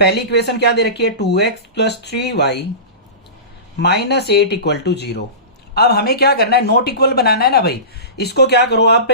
पहली इक्वेशन क्या दे रखी है, 2x plus 3y minus 8 equal to 0। अब हमें क्या करना है, नॉट इक्वल बनाना है ना भाई। इसको क्या करो आप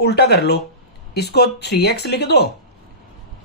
उल्टा कर लो, इसको 3x लिख दो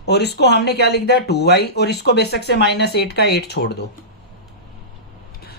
और इसको हमने क्या लिख दिया 2y, और इसको बेशक से माइनस 8 का 8 छोड़ दो।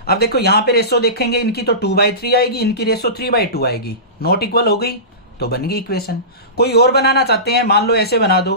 अब देखो यहां पे रेशो देखेंगे इनकी तो 2/3 आएगी, इनकी रेशो 3/2 आएगी। नॉट इक्वल हो गई तो बन गई इक्वेशन। कोई और बनाना चाहते हैं, मान लो ऐसे बना दो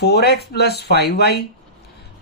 4x plus 5y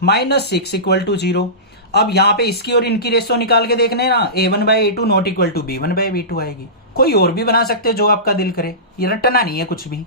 minus 6 equal to 0। अब यहां पे इसकी और इनकी रेशो निकाल के देखने ना, a1 by a2 not equal to b1 by b2 आएगी। कोई और भी बना सकते हैं जो आपका दिल करे, ये रटना नहीं है कुछ भी।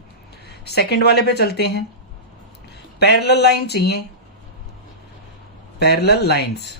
सेकंड वाले पे चलते हैं, पैरेलल लाइन चाहिए, पैरेलल लाइंस।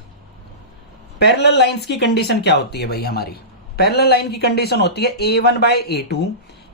पैरेलल लाइंस की कंडीशन क्या होती है भाई हमारी, पैरेलल लाइन की कंडीशन होती है a1 बाय a2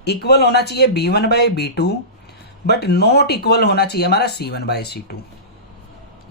इक्वल होना चाहिए b1 by b2 but not equal होना चाहिए हमारा c1 बाय c2।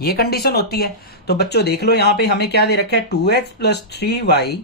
ये कंडीशन होती है। तो बच्चों देख लो यहां पे हमें क्या दे रखा है, 2x plus 3y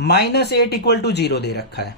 minus 8 equal to 0 दे रखा है।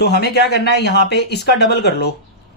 तो हमें क्या करना है, यहां पे इसका डबल कर लो,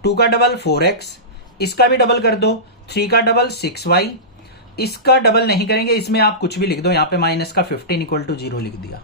2 का डबल 4x, इसका भी डबल कर दो, 3 का डबल 6y, इसका डबल नहीं करेंगे, इसमें आप कुछ भी लिख दो, यहां पे माइनस का 15 इक्वल टू 0 लिख दिया।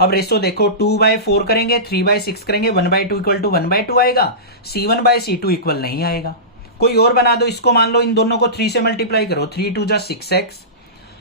अब रेशो देखो 2/4 करेंगे, 3/6 करेंगे, 1/2 इक्वल टू 1/2 आएगा, c1 बाय c2 इक्वल नहीं आएगा। कोई और बना दो, इसको मान लो इन दोनों को 3 से मल्टीप्लाई करो, 3 2 जा 6x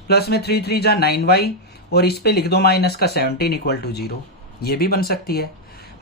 प्लस में 3 3 जा 9y, और इस पे लिख दो माइनस का 17 इक्वल टू 0। ये भी बन सकती है।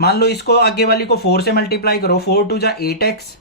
मान लो इसको आगे वाली को 4 से मल्टीप्लाई करो, 4 2 जा 8x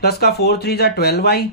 प्लस का 4 3 जा 12y,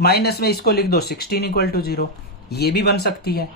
माइनस में इसको लिख दो 16 इक्वल टू 0। ये भी बन सकती है।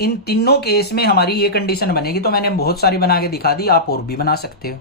इन तीनों केस में हमारी ये कंडीशन बनेगी। तो मैंने बहुत सारी बना के दिखा दी, आप और भी बना सकते हो।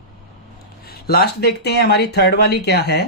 लास्ट देखते हैं हमारी थर्ड वाली क्या है,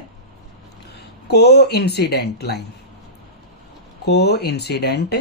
coincident line, coincident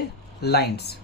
lines.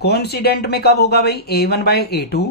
Coincident में कब होगा भाई, a1 बाय a2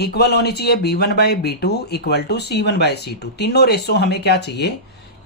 इक्वल होनी चाहिए b1 by b2 equal to c1 bye c2। तीनों रेशो हमें क्या चाहिए,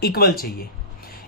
इक्वल चाहिए।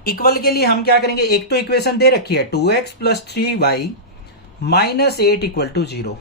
इक्वल के लिए हम क्या करेंगे, एक तो इक्वेशन दे रखी है 2x plus 3y minus 8 equal to 0।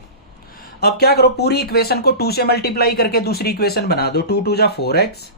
अब क्या करो, पूरी इक्वेशन को 2 से मल्टीप्लाई करके दूसरी इक्वेशन बना दो, 2 2 जा 4x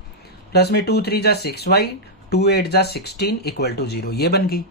प्लस में 2 3 जा 6y 2 8 जा 16 इक्वल टू 0। ये बन गई।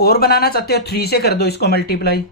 और बनाना चाहते हो 3 से कर दो इसको मल्टीप्लाई,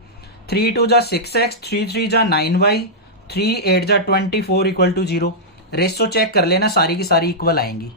3 2 जा 6x 3 3 जा 9y 3 8 जा 24 इक्वल टू 0। रेशो चेक कर लेना, सारी की सारी इक्वल आएंगी।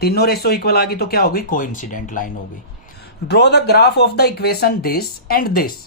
तीनों रेशो इक्वल आ गई तो क्या होगी, कोइंसिडेंट लाइन हो गई। Draw the graph of the equation this and this,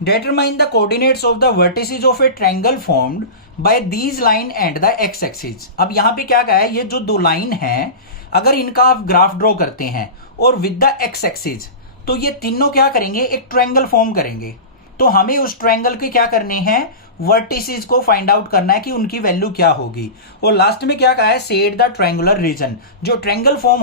determine the coordinates of the vertices of a triangle formed by these line and the x axis। अब यहां पे क्या कहा है, ये जो दो लाइन है अगर इनका आप ग्राफ ड्रॉ करते हैं और विद द x axis, तो ये तीनों क्या करेंगे, एक ट्रायंगल फॉर्म करेंगे। तो हमें उस ट्रायंगल के क्या करने हैं, वर्टिसेस को फाइंड आउट करना है कि उनकी वैल्यू क्या होगी। और लास्ट में क्या कहा है, शेड द ट्रायंगुलर रीजन, जो ट्रायंगल फॉर्म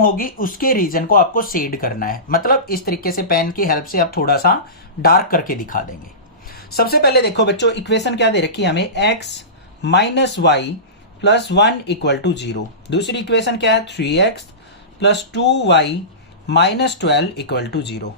होगी उसके रीजन को आपको शेड करना है। मतलब इस तरीके से पेन की हेल्प से आप थोड़ा सा डार्क करके दिखा देंगे। सबसे पहले देखो बच्चों, इक्वेशन क्या दे रखी है हमें, x minus y plus 1 equal to 0। दूसरी इक्वेशन क्या है, 3x plus 2y minus 12 equal to 0।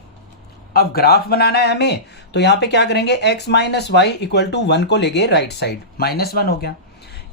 अब ग्राफ बनाना है हमें, तो यहां पे क्या करेंगे, x minus y equal to 1 को लेंगे राइट साइड, -1 हो गया।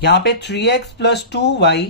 यहां पे 3x plus 2y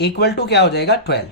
equal to क्या हो जाएगा, 12।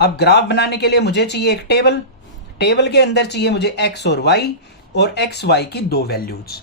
अब ग्राफ बनाने के लिए मुझे चाहिए एक टेबल, टेबल के अंदर चाहिए मुझे x और y और एक्स वाई की दो वैल्यूज।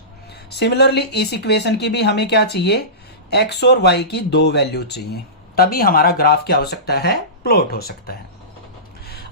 सिमिलरली इस इक्वेशन की भी हमें क्या चाहिए, एक्स और वाई की दो वैल्यूज चाहिए, तभी हमारा ग्राफ क्या हो सकता है, प्लॉट हो सकता है।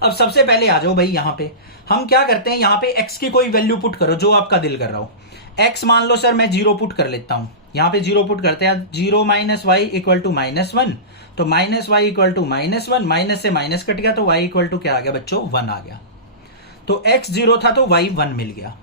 अब सबसे पहले आ जाओ भाई, यहां पे हम क्या करते हैं, यहां पे x की कोई वैल्यू पुट करो जो आपका दिल कर रहा हो। x मान लो सर मैं 0 पुट कर लेता हूं, यहां पे 0 पुट करते हैं। 0 माइनस वाई इक्वल टू -1, तो minus y equal to -1, minus से माइनस कट गया तो y इक्वल टू क्या आ गया बच्चों, 1 आ गया। तो x 0 था तो y 1 मिल गया।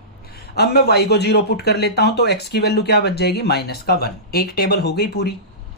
अब मैं y को 0 पुट कर लेता हूं तो x की वैल्यू क्या बच जाएगी, -1। एक टेबल हो गई पूरी।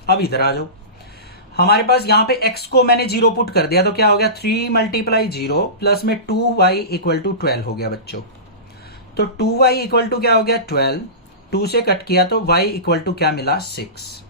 अब इधर आ जाओ, हमारे पास यहां पे x को मैंने 0 पुट कर दिया तो क्या हो गया, 3 × 0 प्लस में 2y इक्वल टू 12 हो गया बच्चों। तो 2y इक्वल टू क्या हो गया, 12। 2 से कट किया तो y इक्वल टू क्या मिला, 6।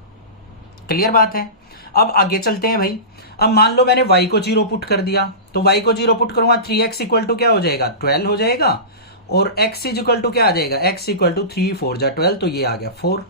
क्लियर बात है। अब आगे चलते हैं भाई। अब मान लो मैंने y को 0 पुट कर दिया, तो y को 0 पुट करूंगा, 3x इक्वल टू क्या हो जाएगा, 12 हो जाएगा। और x इक्वल टू क्या आ जाएगा, x इक्वल टू 3 4 जा 12, तो ये आ गया 4।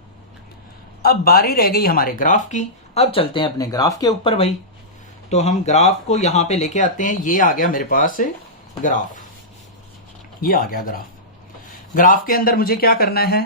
अब बारी रह गई हमारे ग्राफ की। अब चलते हैं अपने ग्राफ के ऊपर भाई। तो हम ग्राफ को यहां पे लेके आते हैं। ये आ गया मेरे पास ग्राफ, ये आ गया ग्राफ। ग्राफ के अंदर मुझे क्या करना है,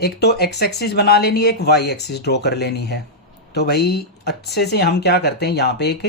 एक तो x एक्सिस बना लेनी है, एक y एक्सिस ड्रॉ कर लेनी है। तो भाई अच्छे से हम क्या करते हैं, यहाँ पे एक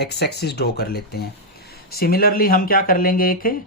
x एक्सिस ड्रॉ कर लेते हैं। सिमिलरली हम क्या कर लेंगे, एक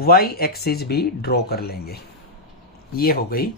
y एक्सिस भी ड्रॉ कर लेंगे। ये हो गई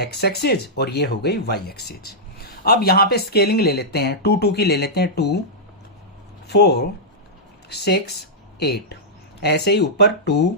x एक्सिस और ये हो गई y एक्सिस। अब यहां पे स्केलिंग ले लेते हैं, 2 2 की ले लेते हैं, 2 4 6 8। ऐसे ही ऊपर 2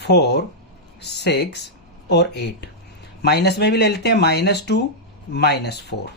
4 6 और 8। माइनस में भी ले लेते हैं, -2 -4।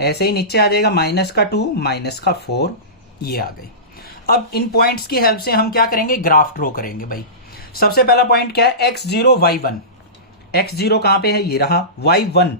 ऐसे ही नीचे आ जाएगा माइनस का 2 माइनस का 4, ये आ गई। अब इन पॉइंट्स की हेल्प से हम क्या करेंगे, ग्राफ ड्रॉ करेंगे भाई। सबसे पहला पॉइंट क्या है, x0 y1। x0 कहां पे है, ये रहा। y1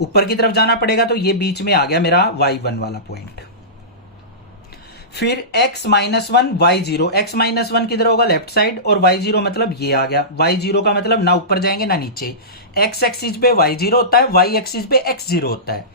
ऊपर की तरफ जाना पड़ेगा, तो ये बीच में आ गया मेरा y1 वाला पॉइंट। फिर x -1 y0। x -1 किधर होगा, लेफ्ट साइड, और y0 मतलब ये आ गया। y0 का मतलब ना ऊपर जाएंगे ना नीचे। x एक्सिस पे y0 होता है, y एक्सिस पे x0 होता है।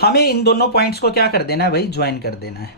हमें इन दोनों पॉइंट्स को क्या कर देना है भाई, ज्वाइन कर देना है।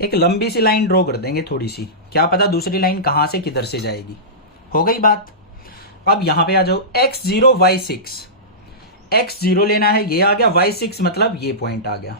एक लंबी सी लाइन ड्रॉ कर देंगे थोड़ी सी, क्या पता दूसरी लाइन कहां से किधर से जाएगी। हो गई बात। अब यहां पे आ जाओ, x0 y6। x0 लेना है, ये आ गया। y6 मतलब ये पॉइंट आ गया,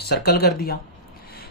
सर्कल कर दिया।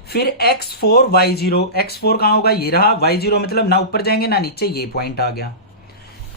फिर x4 y0। x4 कहां होगा, ये रहा। y0 मतलब ना ऊपर जाएंगे ना नीचे, ये पॉइंट आ गया।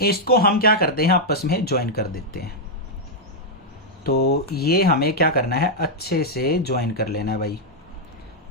इसको हम क्या करते हैं, आपस में ज्वाइन कर देते हैं। तो ये हमें क्या करना है, अच्छे से ज्वाइन कर लेना है भाई,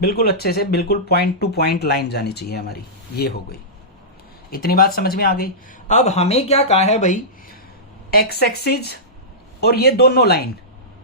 बिल्कुल अच्छे से, बिल्कुल पॉइंट टू पॉइंट लाइन जानी चाहिए हमारी। ये हो गई, इतनी बात समझ में आ गई। अब हमें क्या कहा है भाई, एक्स एक्सिस और ये दोनों लाइन,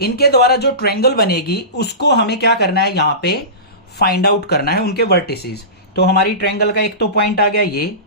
इनके द्वारा जो ट्रायंगल बनेगी उसको हमें क्या करना है, यहां पे फाइंड आउट करना है उनके वर्टिसेस। तो हमारी ट्रायंगल का एक तो पॉइंट आ गया ये,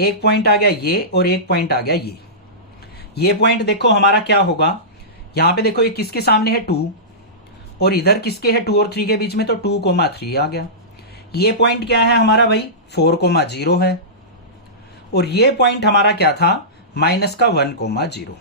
एक पॉइंट आ गया ये, और एक पॉइंट आ गया ये। ये पॉइंट देखो हमारा क्या होगा, यहां पे देखो ये किसके सामने है, 2, और इधर किसके है, 2 और 3 के बीच में, तो 2,3 आ गया। ये पॉइंट क्या है हमारा भाई, 4,0 है। और ये पॉइंट हमारा क्या था, -1,0।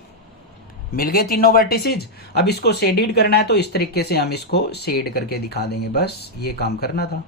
मिल गए तीनों वर्टिसेज। अब इसको शेडेड करना है, तो इस तरीके से हम इसको शेड करके दिखा देंगे। बस ये काम करना था,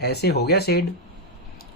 ऐसे हो गया शेड,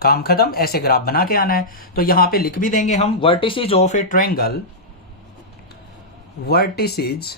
काम खत्म। ऐसे ग्राफ बना के आना है। तो यहां पे लिख भी देंगे हम, vertices of A triangle, vertices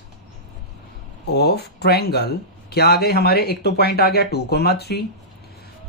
of triangle क्या आ गए हमारे, एक तो पॉइंट आ गया 2,3,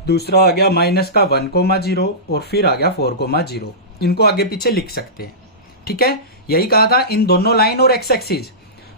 दूसरा आ गया -1,0, और फिर आ गया 4,0। इनको आगे पीछे लिख सकते हैं, ठीक है। यही कहा था, इन दोनों लाइन और एक्स एक्सिस,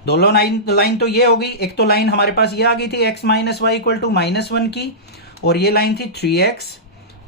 दोनों लाइन तो ये हो गई। एक तो लाइन हमारे पास ये आ गई थी x - y = -1 की, और ये लाइन थी 3x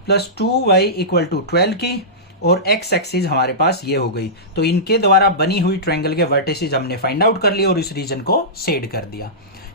+ 2y = 12 की, और x एक्सिस हमारे पास ये हो गई। तो इनके द्वारा बनी हुई ट्रायंगल के वर्टिसेज हमने फाइंड आउट कर लिए और इस रीजन को शेड कर दिया।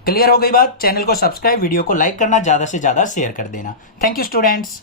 क्लियर हो गई बात। चैनल को सब्सक्राइब, वीडियो को लाइक करना, ज्यादा से ज्यादा शेयर कर देना। Thank you students.